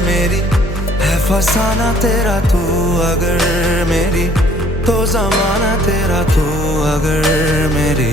मेरी है फसाना तेरा, तू अगर मेरी तो ज़माना तेरा। तू अगर मेरी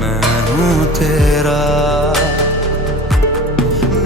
मैं हूँ तेरा।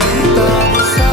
बेताब सा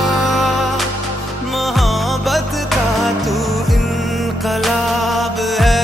मोहब्बत का तू इनकलाब है,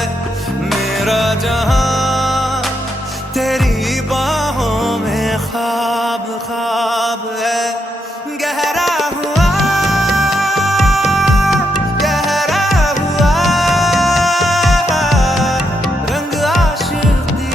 मेरा जहां तेरी बाहों में ख्वाब ख्वाब है। गहरा हुआ रंग आशिकी,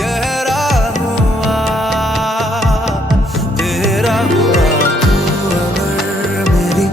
गहरा हुआ तेरा हुआ। तू अगर मेरी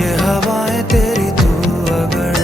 ये हवाएं तेरी, तू अगर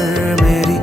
मेरी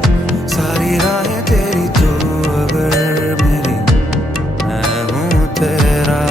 सारी राहें तेरी, तू अगर मेरी मैं हूँ तेरा।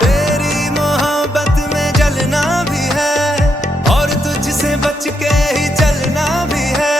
तेरी मोहब्बत में जलना भी है और तुझसे बच के ही चलना भी है।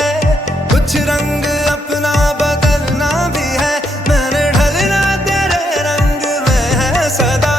कुछ रंग अपना बदलना भी है, मैंने ढलना तेरे रंग में है सदा।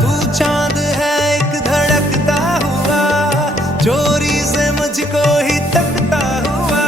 तू चांद है एक धड़कता हुआ, चोरी से मुझको ही तकता हुआ,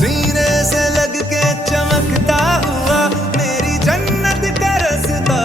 सीने से लग के चमकता हुआ, मेरी जन्नत का रास्ता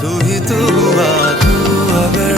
तू ही तू हुआ। तू अगर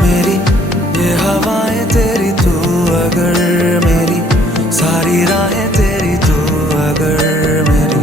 मेरी ये हवाएं तेरी, तू अगर मेरी सारी राहें तेरी, तू अगर मेरी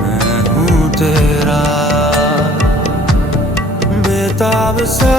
मैं हूँ तेरा। बेताब सा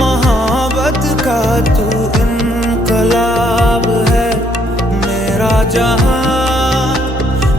मोहब्बत का तू इनकलाब है, मेरा जहां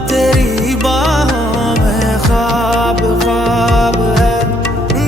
तेरी बाहों में ख्वाब ख्वाब है।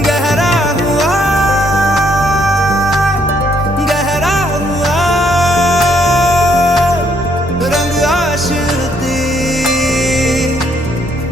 गहरा हुआ रंग आशिकी,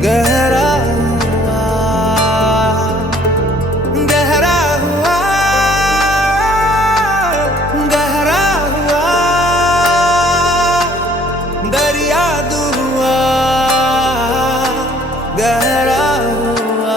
गहरा हुआ दरिया दुआ, गहरा हुआ।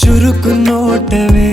ಚುರುಕು ನೋಟವೇ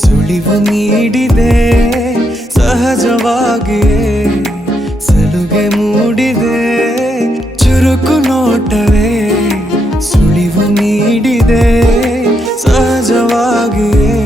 ಸುಳಿವು ನೀಡಿದೆ, ಸಹಜವಾಗಿಯೇ ಸಲುಗೆ ಮೂಡಿದೆ. ಚುರುಕು ನೋಟವೇ ಸುಳಿವು ನೀಡಿದೆ, ಸಹಜವಾಗಿಯೇ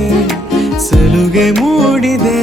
ಸಲುಗೆ ಮೂಡಿದೆ.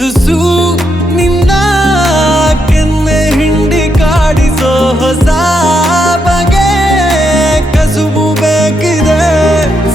ತುಸು ನಿನ್ನ ಕೆನ್ನೆ ಹಿಂಡಿ ಕಾಡಿಸೋ ಹೊಸ ಬಗೆ ಕಸುಬು ಬೇಕಿದೆ.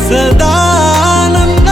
ಸದಾ ನನ್ನ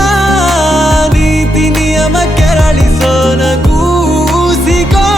ನೀತಿ ನಿಯಮ ಕೆರಳಿಸೋ ನಗೂಸಿಗೋ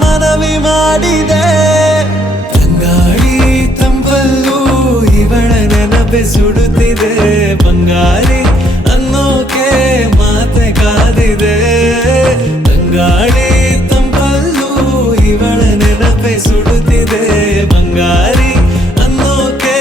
ಮನವಿ ಮಾಡಿದೆ. ರಂಗಾಳಿ ತಂಪಲ್ಲೂ ಇವಳ ನೆನಪೆ ಸುಡುತ್ತಿದೆ, ಬಂಗಾರಿ ಅನ್ನೋಕೆ ಮಾತೆ ಕಾದಿದೆ. ರಂಗಾಳಿ ತಂಪಲ್ಲೂ ಇವಳ ನೆನಪೆ ಸುಡುತ್ತಿದೆ, ಬಂಗಾರಿ ಅನ್ನೋಕೆ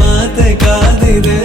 ಮಾತೆ ಕಾದಿದೆ.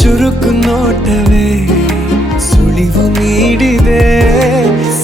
ಚುರುಕು ನೋಟವೇ ಸುಳಿವು ನೀಡಿದೆ,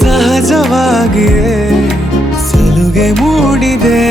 ಸಹಜವಾಗಿಯೇ ಸಲುಗೆ ಮೂಡಿದೆ.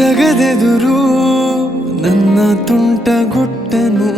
ಜಗದೆದುರು ನನ್ನ ತುಂಟ ಗುಟ್ಟನು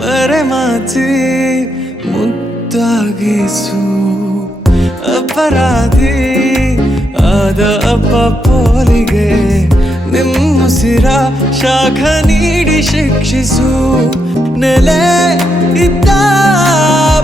ಮರೆಮಾಚಿ ಮುದ್ದಾಗಿಸು ಅಪರಾಧಿ ಆದ ಅಪ್ಪ ಪೋಲಿಗೆ ನಿಮ್ಮುಸಿರ ಶಾಖ ನೀಡಿ ಶಿಕ್ಷಿಸು ನೆಲೆ ಇದ್ದ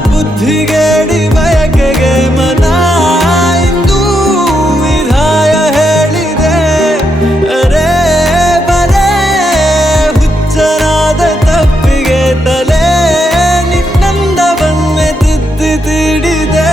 ಬುದ್ಧಿಗೇಡಿ ಬಯಕೆಗೆ ಮನ ಇಂದು ವಿಧಾಯ ಹೇಳಿದೆ ಅರೆ ಬರೇ ಹುಚ್ಚನಾದ ತಪ್ಪಿಗೆ ತಲೆ ನಿನ್ನಂದವನ್ನೇ ತಿದ್ದಿ ತೀಡಿದೆ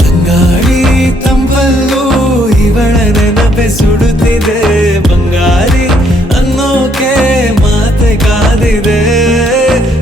ಬಂಗಾಳಿ ತಂಪಲ್ಲೂ ಇವಳ ನೆನಪೆ ಸುಡುತ್ತಿದೆ ಬಂಗಾರಿ ಅನ್ನೋಕೆ ಮಾತೆ ಕಾದಿದೆ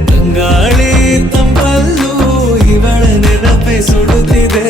ಬಂಗಾಳಿ ತಂಪಲ್ಲೂ ಇವಳ ನೆನಪೆ ಸುಡುತ್ತಿದೆ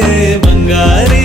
ಬಂಗಾರಿ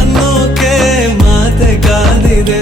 ಅನ್ನೋಕೆ ಮಾತೆ ಕಾದಿದೆ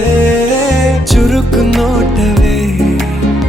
ಚುರುಕು ನೋಟವೇ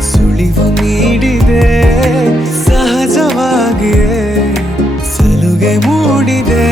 ಸುಳಿವು ನೀಡಿದೆ ಸಹಜವಾಗಿಯೇ ಸಲುಗೆ ಮೂಡಿದೆ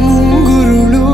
ಮುಂಗುರುಳು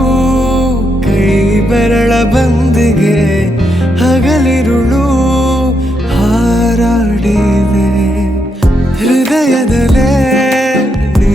ಕೈ ಬೆರಳ ಬಂದಿಗೆ ಹಗಲಿರುಳು ಹಾರಾಡಿದೆ ಹೃದಯದಲ್ಲೇ ನೀ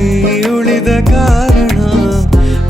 ಉಳಿದ ಕಾರಣ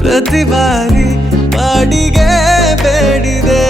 ಪ್ರತಿ ಬಾರಿ ಬಾಡಿಗೆ ಬೇಡಿದೆ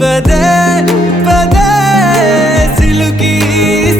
ಪದೇ ಪದೇ ಸಿಲುಕಿ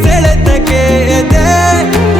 ಸೆಳೆತಕ್ಕೆ ಎದೆ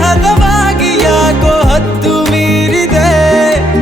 ಹದವಾಗಿ ಯಾಕೋ ಹತ್ತು ಮೀರಿದೆ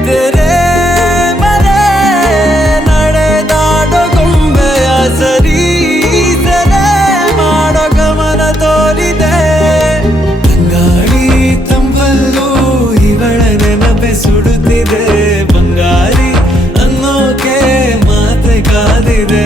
ತೆರೆ ಮರೆ ನಡೆದಾಡೋ ಗೊಂಬೆಯ ಸರಿ ಸೆರೆ ಮಾಡೋ ಗಮನ ತೋರಿದೆ ಬಂಗಾಳಿ ತಂಬಲ್ಲೂ ಇವಳ ನೆನಪೆ ಸುಡುತ್ತಿದೆ ಬಂಗಾರಿ ಅನ್ನೋಕೆ ಮಾತೆ ಕಾದಿದೆ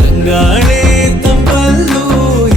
ಬಂಗಾಳಿ ತಂಬಲ್ಲೂ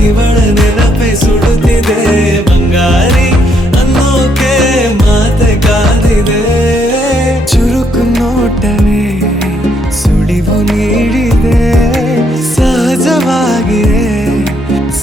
ಇವಳ ನೆನಪೆ ಸುಡುತ್ತಿದೆ ಬಂಗಾರಿ ಅನ್ನೋಕೆ ಮಾತೆ ಕಾದಿದೆ ಚುರುಕು ನೋಟವೇ ಸುಳಿವು ನೀಡಿದೆ ಸಹಜವಾಗಿಯೇ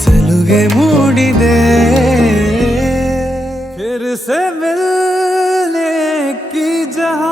ಸಲುಗೆ ಮೂಡಿದೆ फिर से मिलने की जहां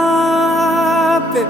पे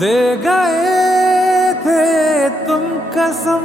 दे गए थे तुम कसम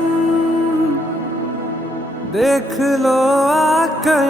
देख लो आकर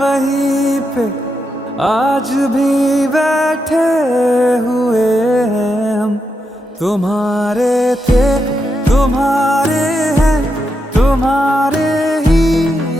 वहीं पे आज भी बैठे हुए हैं हम तुम्हारे थे तुम्हारे हैं तुम्हारे ही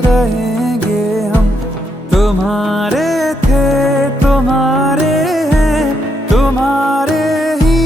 रहेंगे हम तुम्हारे थे तुम्हारे हैं तुम्हारे ही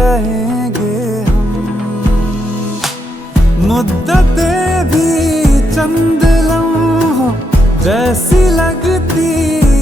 रहेंगे हम मुद्दतें भी चंद लम्हों जैसी लगती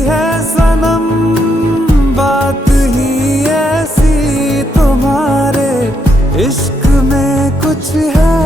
है सनम बात ही ऐसी तुम्हारे इश्क में कुछ है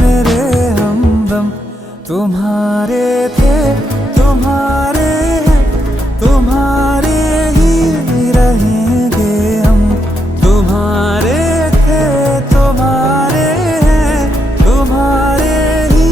मेरे हमदम तुम्हारे थे तुम्हारे हैं तुम्हारे ही रहेंगे हम तुम्हारे थे तुम्हारे हैं तुम्हारे ही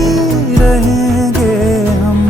रहेंगे हम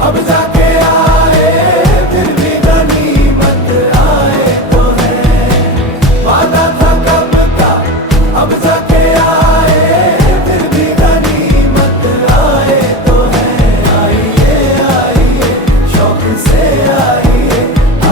अब जाके आए फिर भी गनीमत आए तो है वादा था कब का अब जाके आए फिर भी गनीमत आए तो है आइए आइए शौक से आइए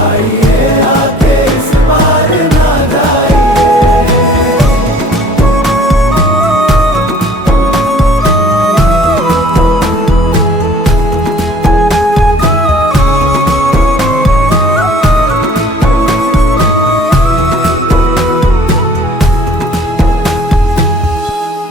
आइए आके इस बार ना जाइए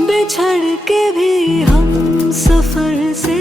बिछड़ के भी हम सफर से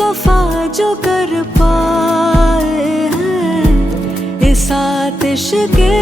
वफा जो कर पाए हैं इस आतिश के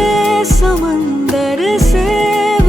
समंदर से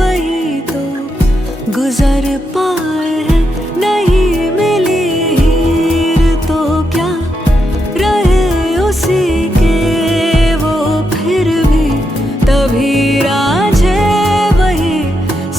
वही तो गुजर पाए हैं नहीं मिली हीर तो क्या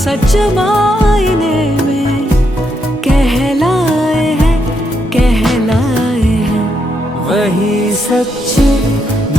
सच मायने में कहलाए हैं वही सच्ची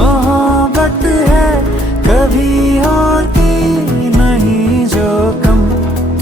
मोहब्बत है, कभी होती नहीं जो कम।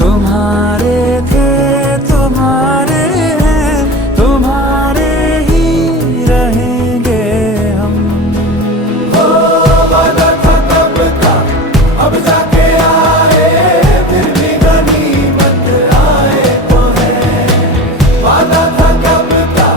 तुम्हारे थे तुम्हारे हैं, तुम्हारे ही रहेंगे हम। ओ वादा था कब का, अब जाके आए, फिर भी गनीमत आए तो है। वादा था कब का,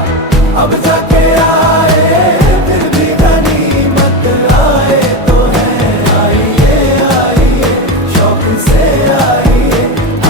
अब जाके आए, फिर भी गनीमत आए तो है। आइए आइए शौक से आइए,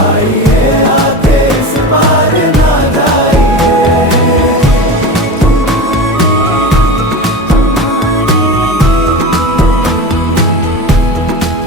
आइए आते इस बार ना जाइए।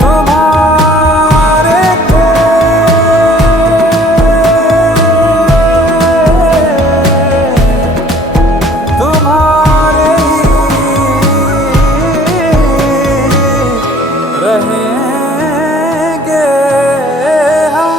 तुम्हारे थे तुम्हारे ही रहेंगे हम।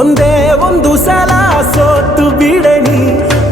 ಒಂದೇ ಒಂದು ಸಲ ಸೋತು ಬಿಡಣಿ,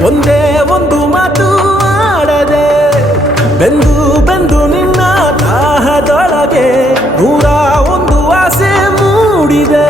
ಒಂದೇ ಒಂದು ಮಾತು ಆಡದೆ, ಬೆಂದು ಬೆಂದು ನಿನ್ನ ದಾಹದೊಳಗೆ ನೂರ ಒಂದು ಆಸೆ ಮೂಡಿದೆ.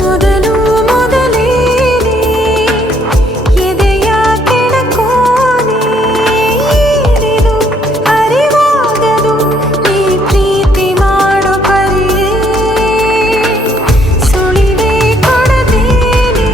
ಮೊದಲು ಮೊದಲೇನೆ ಎದೆಯ ಕೆಣಕೋನೆ, ಏನಿದು ಅರಿವಾಗದು ನೀ ಪ್ರೀತಿ ಮಾಡೋ ಪರಿಯೇ. ಸುಳಿವೆ ಕೊಡದೇನೆ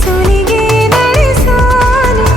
ಸುಲಿಗೆ ನಡೆಸೋನೆ,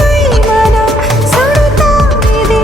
ಮೈಮನ ಸುಡುತ್ತಾ ಇದೆ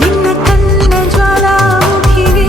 ನಿನ್ನ ಕಣ್ಣ ಜ್ವಾಲಾಮುಖಿಗೆ.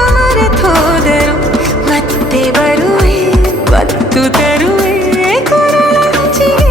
ಮರೆತೋದರು ಮತ್ತೆ ಬರುವೆ, ಬತ್ತು ತರುವೆ ಕೊರಳಂಚಿಗೆ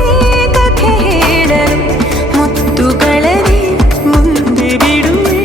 ಕಥೆ ಹೇಳಲು, ಮುತ್ತುಗಳನೆ ಮುಂದೆ ಬಿಡುವೆ.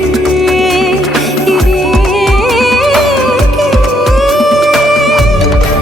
ಇದೇಕೆ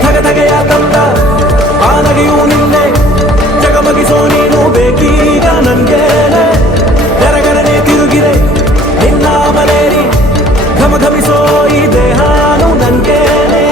ಧಗಧಗೆಯ ತಂದ ಆ ನಗೆಯು ನಿನ್ನೆ ಜಗಮಗಿಸೋ ನೀನು ಬೇಕೀಗ ನನ್ಗೇನೆ. ಗರಗರನೆ ತಿರುಗಿದೆ ನಿನ್ನ ಮನೇರಿ, ಘಮಘಮಿಸೋ ಈ ದೇಹಾನು ನನ್ಗೇನೆ.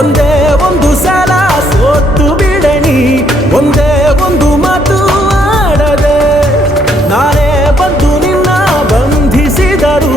ಒಂದೇ ಒಂದು ಸಲ ಸೋತು ಬಿಡಣಿ, ಒಂದೇ ಒಂದು ಮಾತು ಆಡದೆ, ನಾನೇ ಬಂದು ನಿನ್ನ ಬಂಧಿಸಿದರು,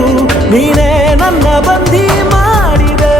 ನೀನೇ ನನ್ನ ಬಂಧಿ ಮಾಡಿದೆ.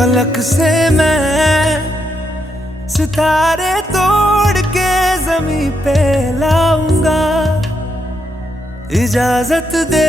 फलक से मैं सितारे तोड़ के जमीन पे लाऊंगा। इजाजत दे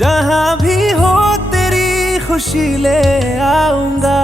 जहां भी हो तेरी खुशी ले आऊंगा।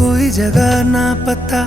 कोई जगह ना पता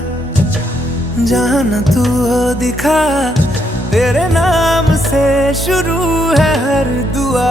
जहां न तू हो दिखा, तेरे नाम से शुरू है हर दुआ।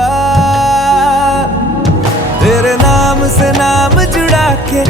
तेरे नाम से नाम जुड़ा के,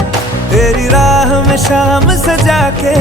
तेरी राह में शाम सजा के,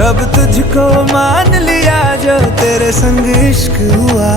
रब तुझको मान लिया जो तेरे संग इश्क हुआ।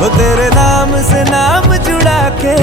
वो तेरे नाम से नाम जुड़ा के,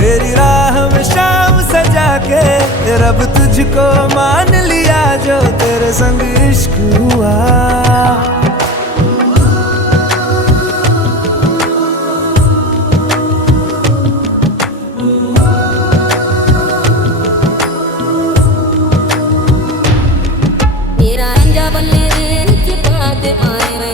तेरी राह में शाम सजा के, रब तुझको मान लिया जो तेरे संग इश्क हुआ।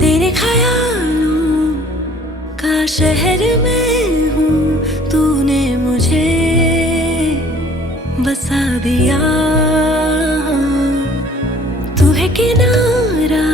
तेरे ख्यालों का शहर में हूँ, तूने मुझे बसा दिया। तू है किनारा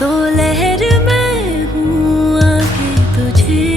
तो लहर में हूँ, आके तुझे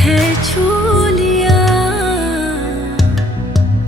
है छू लिया।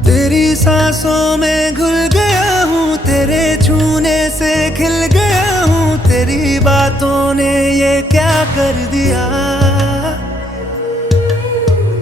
तेरी सांसों में घुल गया हूँ, तेरे छूने से खिल गया हूँ। तेरी बातों ने ये क्या कर दिया।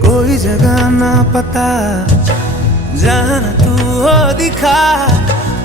कोई जगह ना पता जहां तू हो दिखा,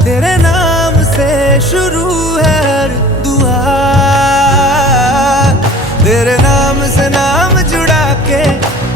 तेरे नाम से शुरू है हर दुआ। तेरे नाम से नाम जुड़ा के,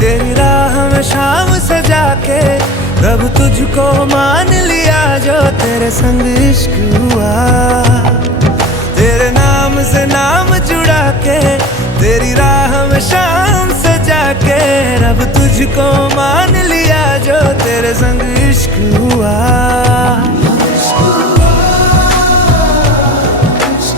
तेरी राह में शाम सजा के, रब तुझको मान लिया जो तेरे संग इश्क हुआ। तेरे नाम से नाम जुड़ा के, तेरी राह में शाम सजा के, रब तुझको मान लिया जो तेरे संग इश्क हुआ।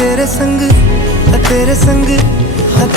तेरे संग तेरे संग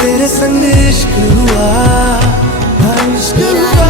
तेरे संग इश्क हुआ। इश्क हुआ,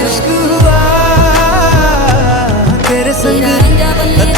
इश्क हुआ। तेरे संग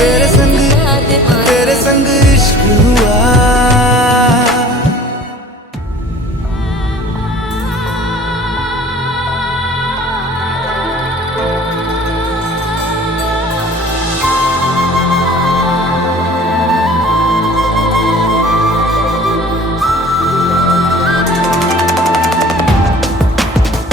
तेरे संग तेरे संग इश्क हुआ।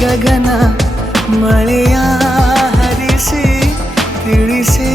ಗಗನ ಮಳೆಯ ಹರಿಸಿ ತಿಳಿಸಿ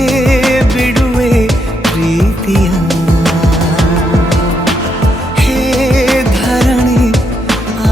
ಬಿಡುವೆ ಪ್ರೀತಿಯ. ಹೇ ಧರಣಿ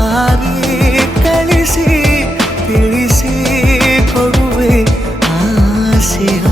ಆಗಿ ಕಳಿಸಿ ತಿಳಿಸಿ ಕೊಡುವೆ ಆಸೆಯ.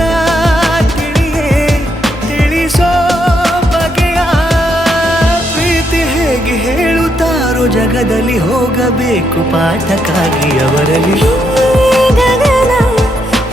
ನಾ ತಿಳಿಯೇ ತಿಳಿಸೋ ಬಗೆಯ ಪ್ರೀತಿ ಹೇಗೆ ಹೇಳುತ್ತಾರೋ, ಜಗದಲ್ಲಿ ಹೋಗಬೇಕು ಪಾಠಕ್ಕಾಗಿ ಅವರಲ್ಲಿ. ಗಗನ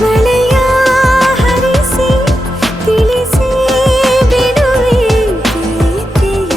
ಮಳೆಯ ಹರಿಸಿ ತಿಳಿಸಿ ಬಿಡುವೆ ಪ್ರೀತಿಯ.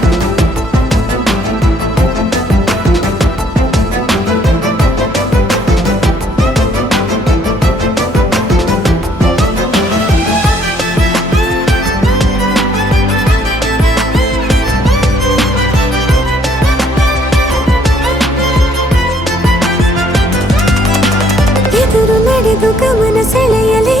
ಎದುರು ನಡೆದು ಗಮನ ಸೆಳೆಯಲಿ,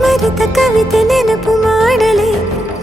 ಮರೆತ ಕವಿತೆ ನೆನಪು ಮಾಡಲಿ,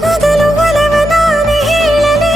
ಮೊದಲು ಒಲವ ನಾನೇ ಹೇಳಲಿ,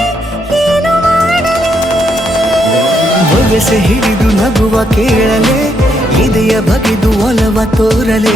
ಏನು ಮಾಡಲಿ. ಬೊಗಸೆ ಹಿಡಿದು ನಗುವ ಕೇಳಲೆ, ಎದೆಯ ಬಗೆದು ಒಲವ ತೋರಲೆ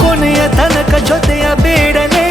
ಕೊನೆಯ ತನಕ ಜೊತೆಯ ಬೇಡಲೆ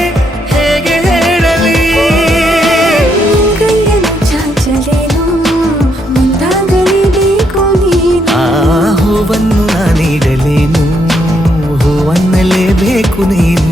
ಹೇಗೆ ಹೇಳಲಿ ಕೈಯನ್ನು ಚಾಚಲೇನು ಮುಂದಾಗಲೇಬೇಕು ನೀನು ಆ ಹೂವನ್ನು ನಾನೀಡಲೇನು ಹೂವನ್ನಲೇಬೇಕು ನೀನು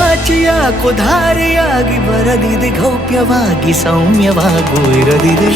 ಆಚೆಯಾಕೋ ಧಾರೆಯಾಗಿ ಬರದಿದೆ ಗೌಪ್ಯವಾಗಿ ಸೌಮ್ಯವಾಗೂ ಇರದಿದೆ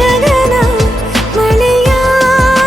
ಗಗನ ಮಳೆಯ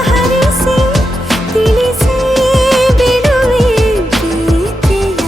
ಹರಿಸಿ ತಿಳಿಸಿ ಬಿಡುವೆ ಪ್ರೀತಿಯ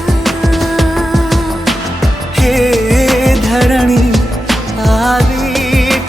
ಹೇ ಧರಣಿ ಆವಿ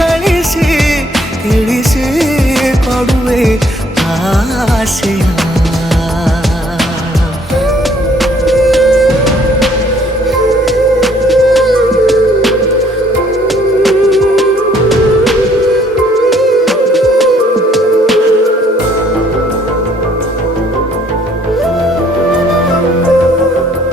ಕಳಿಸಿ ತಿಳಿಸಿ ಕೊಡುವೆ ಆಸೆಯ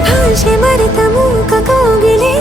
ಭಾಷೆ ಮರೆತ ಮೂಕ ಕೋಗಿಲೆ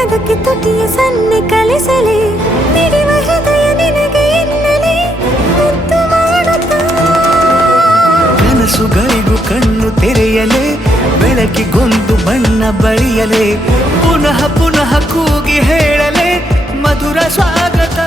ಅದಕ್ಕೆ ತುಟಿಯ ಸನ್ನೆ ಕಲಿಸಲಿ ನಿಡಿವ ಹೃದಯ ನಿನಗೆ ಎನ್ನಲಿ ಮುದ್ದು ಮಾಡುತ್ತಾ ಕನಸುಗಳಿಗೂ ಕಣ್ಣು ತೆರೆಯಲೇ ಬೆಳಕಿಗೊಂದು ಬಣ್ಣ ಬಳಿಯಲೇ ಪುನಃ ಪುನಃ ಕೂಗಿ ಹೇಳಲೇ ಮಧುರ ಸ್ವಾಗತ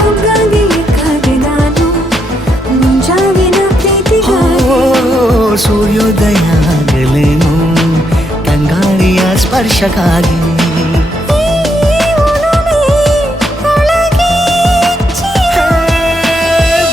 ಮೊಗ್ಗಾಗಿ ಕಾದೆ ನಾನು ಮುಂಜಾವಿನ ಪ್ರೀತಿಗಾಗಿ ಸೂರ್ಯೋದಯ ಆಗಲೇನು ತಂಗಾಳಿಯ ಸ್ಪರ್ಶಕ್ಕಾಗಿ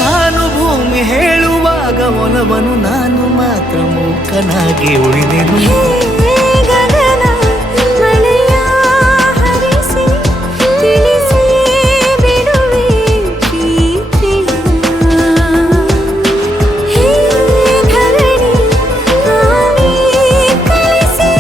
ಭಾನುಭೂಮಿ ಹೇಳುವಾಗ ಒಲವನು ನಾನು ಮಾತ್ರ ಮೂಕನಾಗಿ ಉಳಿದೆನು ಗಗನ ಮಳೆಯ ಹರಿಸಿ ತಿಳಿಸಿ ಬಿಡುವೆ ಪ್ರೀತಿಯ ಹೇ ಧರಣಿ ಆವಿ ಕಳಿಸಿ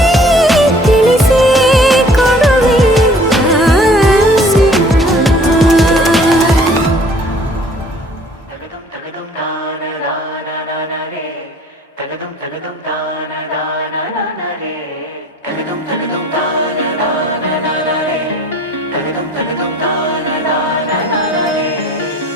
ತಿಳಿಸಿ ಕೊಡುವೆ ಆಸೆಯ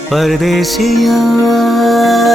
परदेसिया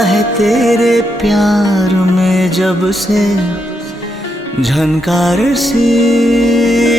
है तेरे प्यार में जब से झनकार सी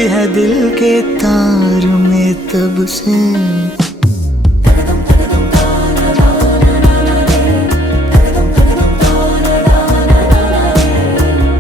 है दिल के तार में तब से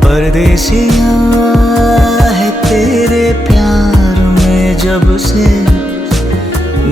परदेसिया है तेरे प्यार में जब से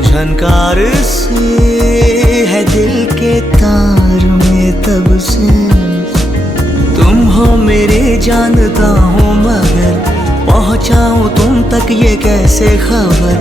झनकार से है दिल के तार में तब से तुम हो मेरे जानता हूँ मगर पहुँचाऊँ तुम तक ये कैसे खबर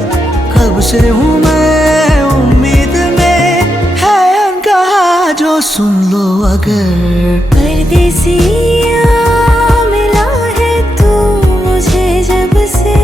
कब से हूँ मैं उम्मीद में है अनकहा जो सुन लो अगर परदेसिया मिला है तू मुझे जब से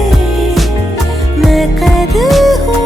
मैं कैद हूँ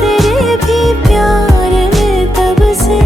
तेरे भी प्यार में तब से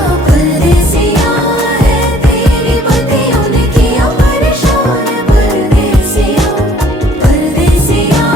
परदेसिया है तेरी बत्तियों ने किया परेशान परदेसिया परदेसिया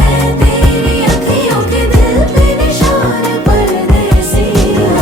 है तेरी अखियों के दिल पे निशान परदेसिया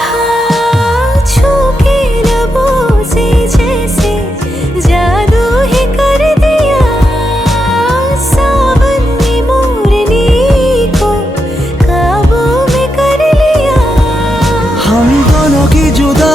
हाँ छू के लबों से जैसे जादू ही कर दिया सावन ने मोरनी को काबू में कर लिया हम दोनों की जुदा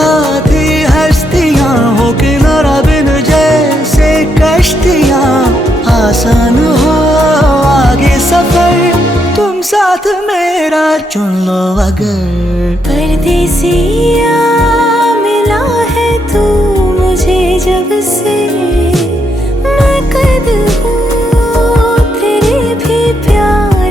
थी हस्तियाँ हो किनारा बिन जैसे कश्तियाँ आसान हो आगे सफर तुम साथ मेरा चुन लो अगर परदेसिया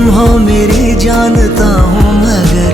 तुम हो मेरी जानता हूँ मगर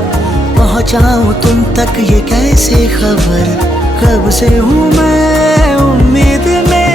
पहुँचाऊँ तुम तक ये कैसे खबर। कब से हूँ मैं उम्मीद में,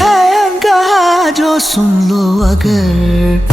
है अनकहा जो सुन लो अगर।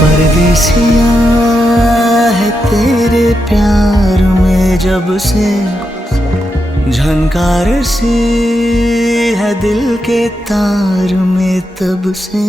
परदेसिया है तेरे प्यार में जब से, झनकार सी है दिल के तार में तब से।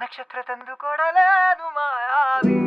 ನಕ್ಷತ್ರ ತಂದು ಕೊಡಲೇನು ಮಾಯಾವಿ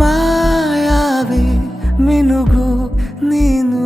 ಮಾಯಾವಿ ಮಿನುಗು ನೀನು,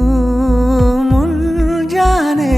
ಮುಂಜಾನೆ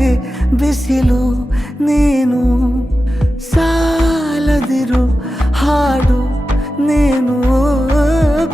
ಬಿಸಿಲು ನೀನು, ಸಾಲದಿರು ಹಾಡು ನೀನು,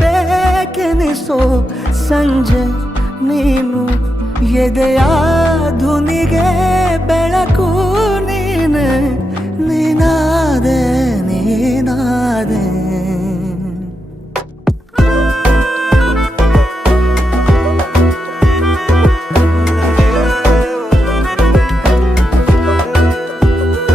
ಬೇಕೆನಿಸೋ ಸಂಜೆ ನೀನು, ಎದೆಯ ಧುನಿಗೆ ಬೆಳಕು ನೀನೆ, ನೀನಾದೆ ನೀನಾದೆ।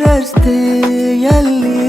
ರಸ್ತೆಯಲ್ಲಿ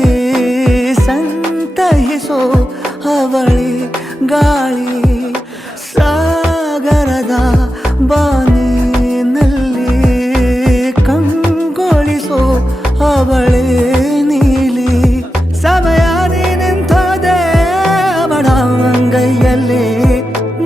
ಸಂತಹಿಸೋ ಅವಳಿ ಗಾಳಿ, ಸಾಗರದ ಬಾನಿನಲ್ಲಿ ಕಂಗೊಳಿಸೋ ಅವಳೆ ನೀಲಿ, ಸಮಯ ನಿಂತೋದೆ ಅವಳ ಅಂಗೈಯಲ್ಲಿ,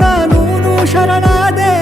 ನಾನು ಶರಣಾದೆ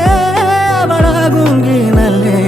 ಅವಳ ಗುಂಗಿನಲ್ಲಿ,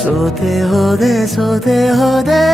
ಸೋತೆ ಹೋದೆ ಸೋತೆ ಹೋದೆ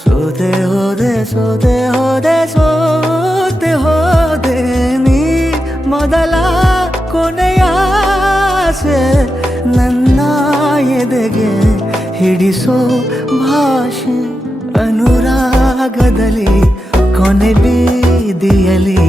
ಸೋತೆ ಹೋದೆ ಸೋತೆ ಹೋದೆ ಸೋತೆ ಹೋದೆ ನೀ ಮೊದಲ ಕೊನೆಯ ಆಸೆ, ನನ್ನ ಎದೆಗೆ ಹಿಡಿಸೋ ಭಾಷೆ, ಅನುರಾಗದಲ್ಲಿ ಕೊನೆ ಬೀದಿಯಲ್ಲಿ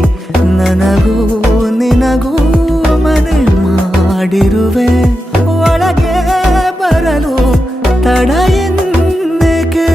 ನನಗೂ ನಿನಗೂ ಮನೆ ಮಾಡಿರುವೆ, ಒಳಗೆ ಬರಲು ತಡ ಎನ್ನಕ್ಕೆ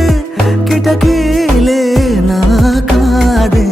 ಕಿಟಕಿಲೇ ನಾ ಕಾದೆ।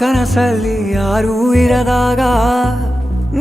ಕನಸಲ್ಲಿ ಯಾರೂ ಇರದಾಗ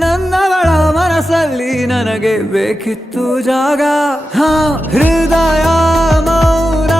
ನನ್ನವಳ ಮನಸ್ಸಲ್ಲಿ ನನಗೆ ಬೇಕಿತ್ತು ಜಾಗ, ಹೃದಯ ಮೌನ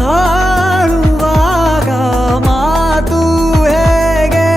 ತಾಳುವಾಗ ಮಾತು ಹೇಗೆ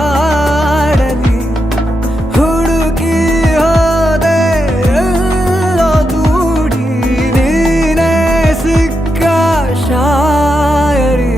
ಆಡಲಿ, ಹುಡುಕಿ ಹೋದೆ ಎಲ್ಲೋ ದೂಡಿ ನೀನೇ ಸಿಕ್ಕ ಶಾಯರಿ,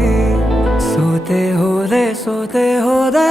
ಸೋತೆ ಹೋದೆ ಸೋತೆ ಹೋದೆ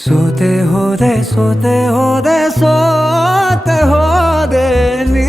ಸೋತೆ ಹೋದೆ ಸೋತೆ ಹೋದೆ ಸೋತೆ ಹೋದೆ ನೀ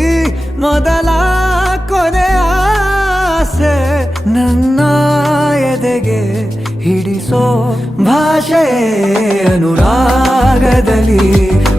ಮೊದಲ ಕೊನೆಯ ಆಸೆ, ನನ್ನ ಎದೆಗೆ ಹಿಡಿಸೋ ಭಾಷೆ, ಅನುರಾಗದಲ್ಲಿ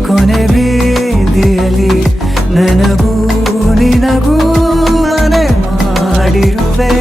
ಕೊನೆ ಬೀದಿಯಲ್ಲಿ ನನಗೂ ನಿನಗೂ ಮನೆ ಮಾಡಿರುವೆ,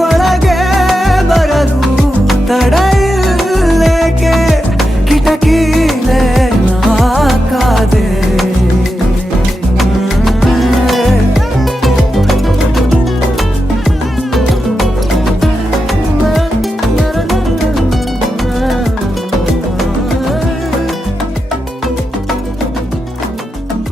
ಒಳಗೆ ಬರಲು ತಡ ಇಲ್ಲೇಕೆ ಕಿಟಕಿಲೇ ನಾ ಕಾದೆ।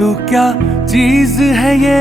तो क्या चीज है ये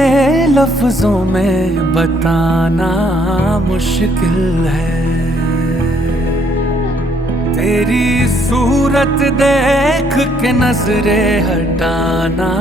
लफ्जों में बताना मुश्किल है। तेरी सूरत देख के नजरें हटाना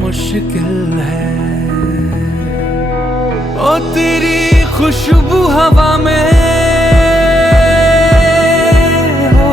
मुश्किल है। ओ तेरी खुशबू हवा में हो,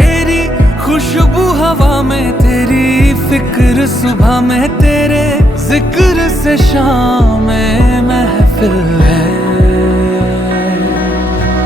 तेरी खुशबू हवा में, तेरी फिक्र सुबह में, तेरे जिक्र से शाम में महफिल है।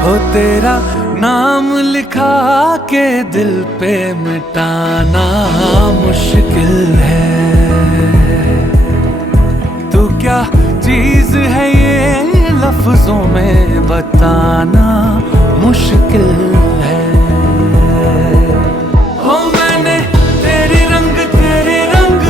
हो तेरा नाम लिखा के दिल पे मिटाना मुश्किल है। तो क्या चीज है ये लफ्जों में बताना मुश्किल है। हो मैंने तेरे रंग तेरे रंग,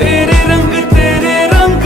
तेरे रंग तेरे रंग,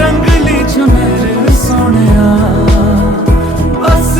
रंग ली जो मेरे सोनिया। बस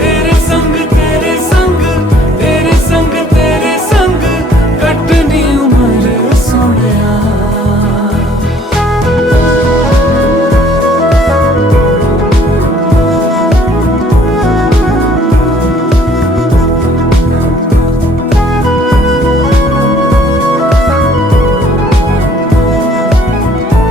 तेरे संग तेरे संग, तेरे संग तेरे संग, कटनी उम्र सोनिया।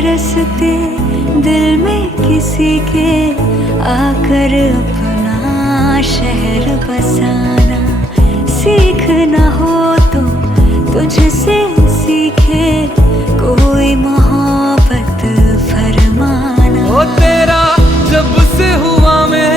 रसते दिल में किसी के आकर अपना शहर बसाना। सीखना हो तो तुझसे सीखे कोई मोहब्बत फरमाना। ओ तेरा जब से हुआ मैं,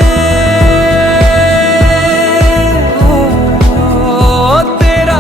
ओ तेरा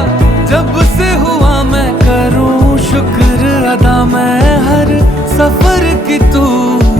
जब से हुआ मैं, करूं शुक्र अदा मैं। हर सफर की तू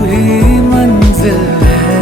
ही मंजिल है।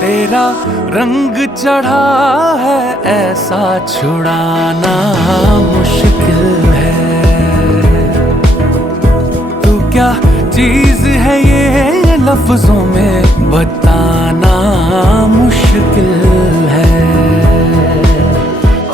तेरा रंग चढ़ा है ऐसा छुड़ाना मुश्किल है। तू क्या चीज है ये लफ्जों में बताना मुश्किल है।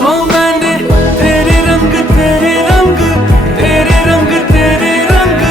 ओ मैंने तेरे रंग तेरे रंग, तेरे रंग तेरे रंग,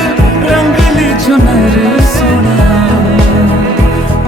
रंग ली जो मेरे सोनिया।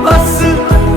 बस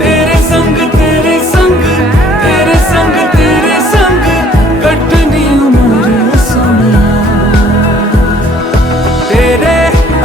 तेरे संग तेरे संग, तेरे संग तेरे संग, कटनी उम्र सोनिया। तेरे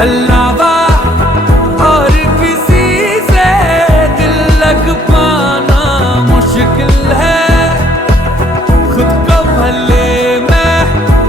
अलावा और किसी से दिल लग पाना मुश्किल है। खुद को भले मैं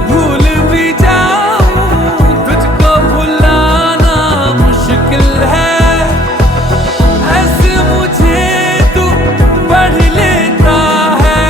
भूल भी जाऊं, तुझको भुलाना मुश्किल है। ऐसे मुझे तू पढ़ लेता है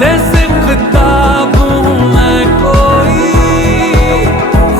जैसे किताब हूं मैं कोई।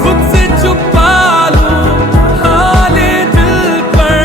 खुद से छुपा लूं हाले दिल पर,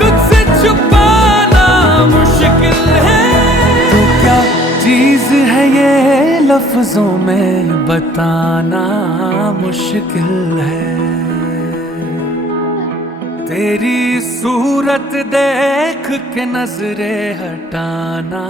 तुझसे छुपाना मुश्किल है। तो क्या चीज है ये लफ्जों में बताना मुश्किल है। तेरी सूरत देख के नजरें हटाना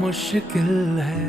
मुश्किल है।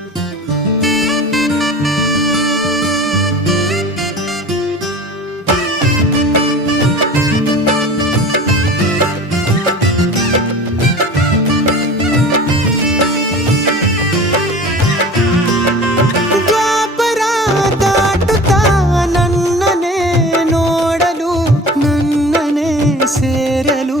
ಸೇರಲು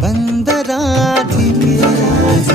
ಬಂದರಾಧಿಗೆ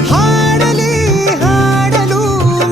ಹಾಡಲಿ ಹಾಡಲು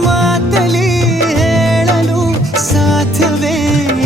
ಮಾತಲಿ ಹೇಳಲು ಸಾಧ್ಯವೇ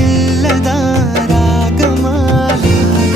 ಇಲ್ಲದ ರಾಗಮಾಲಿಕೆ.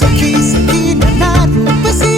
ಸಖಿ ಸಖಿ ನನ್ನ ರೂಪಿಸಿ,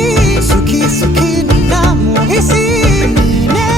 ಸುಖಿ ಸುಖಿ ನನ್ನ ಮೋಹಿಸಿ, ನೀನೇ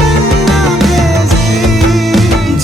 ನನ್ನ ಪ್ರೇಯಸಿ.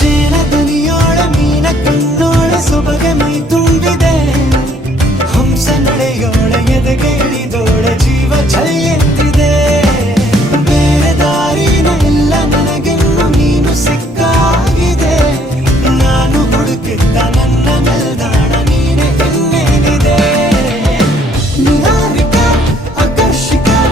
ಜೇನ ದನಿಯೋಳ ಮೀನ ಕಣ್ಣೋಳ ಸೊಬಗೆ ಮೈ ತುಂಬಿದೆ.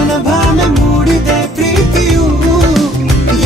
ನನ್ನ ಭಾವನೆ ಮೂಡಿದೆ ಪ್ರೀತಿಯು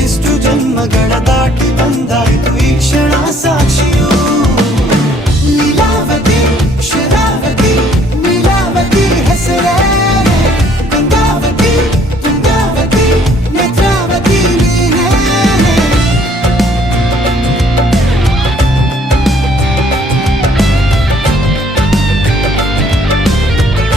ಎಷ್ಟು ಜನ್ಮಗಳ ದಾಟಿ ಬಂದಾಯ್ತು ಈ ಕ್ಷಣ ಸಾಕ್ಷಿಯು ಲೀಲಾವತಿ ಶರಾವತಿ ನೀಲಾವತಿ ಹೆಸರೇ ಗಂಗಾವತಿ ತುಂಗಾವತಿ ನೇತ್ರಾವತಿ ನೀನೇ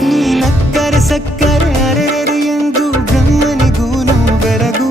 ನೀನಕ್ಕರೆ ಸಕ್ಕರೆ ಅರೆರೆ ಎಂದು ಬ್ರಹ್ಮನಿಗೂನು ಬೆರಗು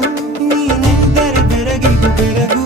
ನೀನೆಂದರೆ ಬೆರಗಿಗೂ ಬೆರಗು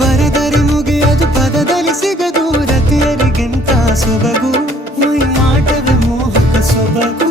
ಬರೆದರೆ ಮುಗಿಯದು ಪದದಲ್ಲಿ ಸಿಗದು ರತಿಯರಿಗಿಂತ ಸೊಬಗು ಮೈ ಮಾಟವೇ ಮೋಹಕ ಸೊಬಗು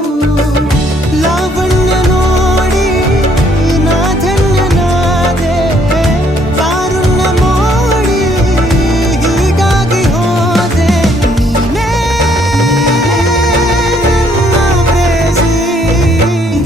ಲಾವಣ್ಯ ನೋಡಿ ನಾ ಧನ್ಯನಾದೆ ಕಾರುಣ್ಯ ಮೋಡಿ ಹೀಗಾಗಿ ಹೋದೆ ನೀನೇ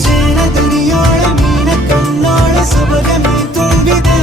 ಜೇನ ದನಿಯೋಳ ಮೀನ ಕಣ್ಣೋಳ ಸೊಬಗ ಮೈ ತುಂಬಿದೆ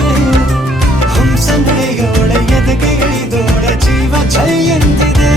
ಹಂಸ ನಡೆಯೋಳ ಎದೆಗೆ ಇಳಿದೋಳ ಜೀವ ಛೈ ಎಂದಿದೆ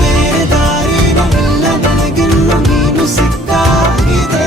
ಬೇರೆ ದಾರಿನಲ್ಲ ನನಗಿನ್ನು ನೀನು ಸಿಕ್ಕಾಗಿದೆ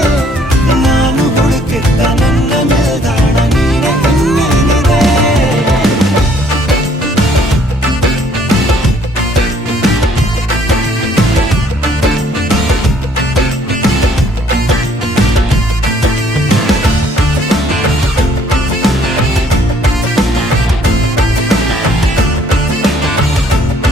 ನಾನು ಹುಡುಕಿದ್ದ ನನ್ನ ನಿಲ್ದಾಣ ನೀನೆ ಇನ್ನೇನಿದೆ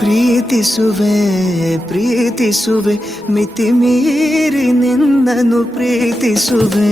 ಪ್ರೀತಿಸುವೆ ಪ್ರೀತಿಸುವೆ ಮಿತಿ ಮೀರಿ ನಿನ್ನನ್ನು ಪ್ರೀತಿಸುವೆ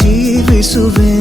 ಜೀವಿಸುವೆ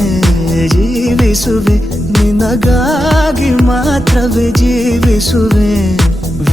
ಜೀವಿಸುವೆ ನಿನಗಾಗಿ ಮಾತ್ರವೇ ಜೀವಿಸುವೆ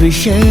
ವಿಷಯ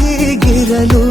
ಹೀಗಿರಲು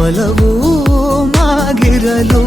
ಒಲವು ಮಾಗಿರಲು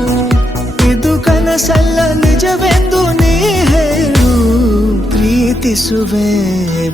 ಇದು ಕನಸಲ್ಲ ನಿಜವೆಂದು ನೀ ಹೇಳು ಪ್ರೀತಿಸುವೆ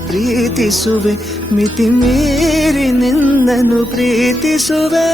ಪ್ರೀತಿಸುವೆ ಮಿತಿ ಮೀರಿ ನಿನ್ನನ್ನು ಪ್ರೀತಿಸುವೆ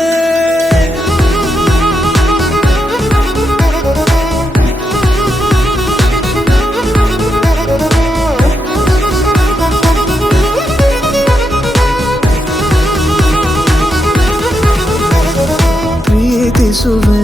ಪ್ರೀತಿಸುವೆ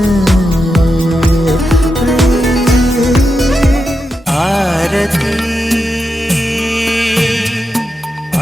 ಆರತಿ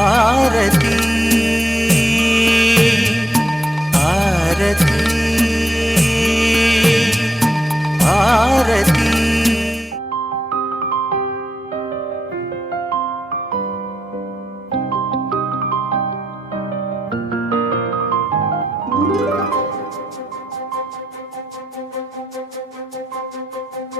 ಆರತಿ ಆರತಿ ಆರತಿ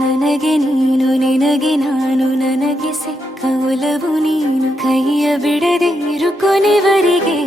ನನಗೆ ನೀನು ನಿನಗೆ ನಾನು ನನಗೆ ಸಿಕ್ಕ ಒಲವು ನೀನು ಕೈಯ ಬಿಡದೆ ಇರು ಕೊನೆವರೆಗೆ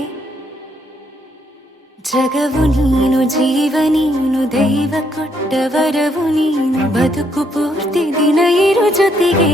ಜಗವು ನೀನು ಜೀವ ನೀನು ದೈವ ಕೊಟ್ಟ ವರವು ನೀನು ಬದುಕು ಪೂರ್ತಿ ದಿನ ಇರು ಜೊತೆಗೆ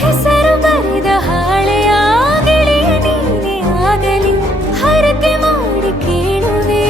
ಹೆಸರು ಬರೆದ ಹಾಳೆಯ ಗೆಳೆಯ ನೀನೇ ಆಗಲಿ ಹರಕೆ ಮಾಡಿ ಕೇಳುವೆ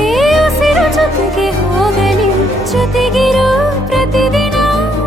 ಉಸಿರು ಜೊತೆಗೆ ಹೋಗಲಿ ಜೊತೆಗಿರೋ ಪ್ರತಿದಿನ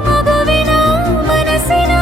ಮಗುವಿನ ಮನಸ್ಸಿನ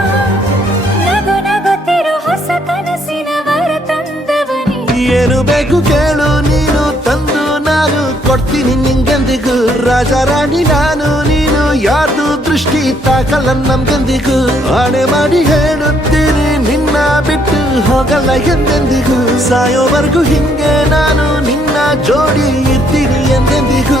ನಗು ನಗುತ್ತಿರೋ ಹೊಸ ಕನಸಿನ ವರ ತಂದವನೇ ಏನು ಬೇಕು ಕೇಳು ನೀನು ತಂದು ನಾನು ಕೊಡ್ತೀನಿ ನಿಂಗೆಂದಿಗೂ ರಾಜ ರಾಣಿ ನಾನು ನೀನು ಯಾರ್ದು ದೃಷ್ಟಿ ತಾಕಲ್ಲ ನಮ್ಗೆಂದಿಗೂ ಆಣೆ ಮಾಡಿ ಹೇಳುತ್ತೀನಿ ನಿನ್ನ ಬಿಟ್ಟು ಹೋಗಲ್ಲ ಎಂದೆಂದಿಗೂ ಸಾಯೋವರೆಗೂ ಹಿಂಗೆ ನಾನು ನಿನ್ನ ಜೋಡಿ ಇರ್ತೀನಿ ಎಂದೆಂದಿಗೂ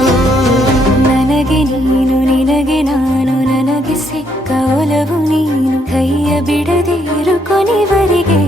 ನನಗೆ ನೀನು ನಿನಗೆ ನಾನು ನನಗೆ ಸಿಕ್ಕ ಒಲವು ನೀನು ಕೈಯ ಬಿಡದೆ ಇರು ಕೊನೆವರೆಗೆ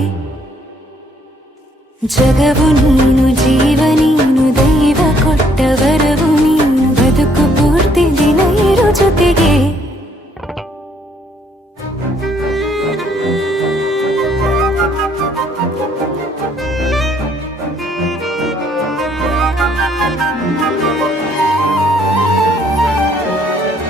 ಜಗವು ನೀನು, ಜೀವ ನೀನು, ದೈವ ಕೊಟ್ಟ ವರವು ನೀನು, ಬದುಕು ಪೂರ್ತಿ ದಿನ ಇರು ಜೊತೆಗೆ.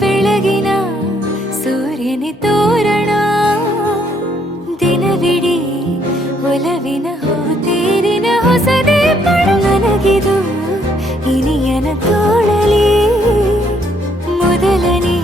ಬೆಳಗಿನ ಸೂರ್ಯನ ತೋರಣ, ದಿನವಿಡೀ ಒಲವಿನ ಹೂತೇರಿನ ಹೊಸದೇ ಪಡು. ನನಗಿದು ಇನಿಯನ ತೋಳಲಿ ಮೊದಲನೇ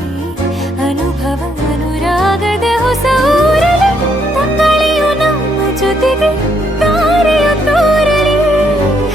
ಅನುಭವ, ಅನುರಾಗದ ಹೊಸ ಊರಲಿ. ತಂಗಳಿಯು ನಮ್ಮ ಜೊತೆಗೆ ತಾರೆಯು ತೋರಲಿ,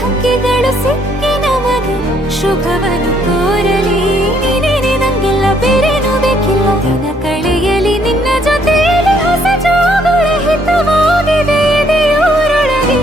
ಹಕ್ಕಿಗಳು ಸಿಕ್ಕಿ ನಮಗೆ ಶುಭವನ್ನು ಕೋರಲಿ. ನೀನೇನೆ ನಂಗೆಲ್ಲ ಬೇರೇನು ಬೇಕಿಲ್ಲ, ದಿನ ಕಳೆಯಲಿ ನಿನ್ನ ಜೊತೆಯಲ್ಲಿ. ಹೊಸ ಜೋಗುಳ ಹಿತವಾಗಿದೆ ಎದೆಯೂರೊಳಗೆ.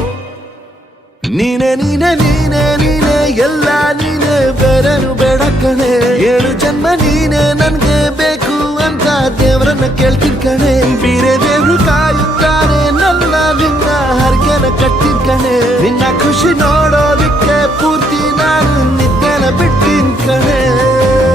ನೀನೆ ನೀನೆ ನೀನೆ ನೀನೆ ಎಲ್ಲ ನೀನೆ, ಬೇರೆನು ಬೇಡ ಕಣೆ. 7 ಜನ್ಮ ನೀನೆ ನನ್ಗೆ ಬೇಕು ಅಂತ ದೇವ್ರನ್ನ ಕೇಳ್ತೀನಿ ಕಣೆ. ಬೇರೆ ದೇವ್ರು ಕಾಯುತ್ತಾರೆ ನನ್ನ ನಿನ್ನ ಹರಕೆನ ಕಟ್ಟಿನ ಕಣೆ. ನಿನ್ನ ಖುಷಿ ನೋಡೋದಿಕ್ಕೆ ಪೂರ್ತಿ ನಾನು ನಿದ್ದೆನ ಬಿಟ್ಟಿನ ಕಣೆ.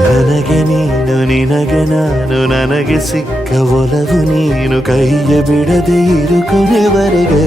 ನನಗೆ ನೀನು ನಿನಗೆ ನಾನು, ನನಗೆ ಸಿಕ್ಕ ಒಲವು ನೀನು, ಕೈಯ ಬಿಡದೆ ಇರು ಕೊನೆವರೆಗೆ.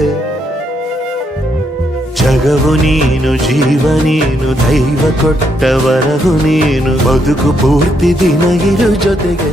ಜಗವು ನೀನು, ಜೀವ ನೀನು, ದೈವ ಕೊಟ್ಟ ವರವು ನೀನು, ಬದುಕು ಪೂರ್ತಿ ದಿನ ಇರು ಜೊತೆಗೆ.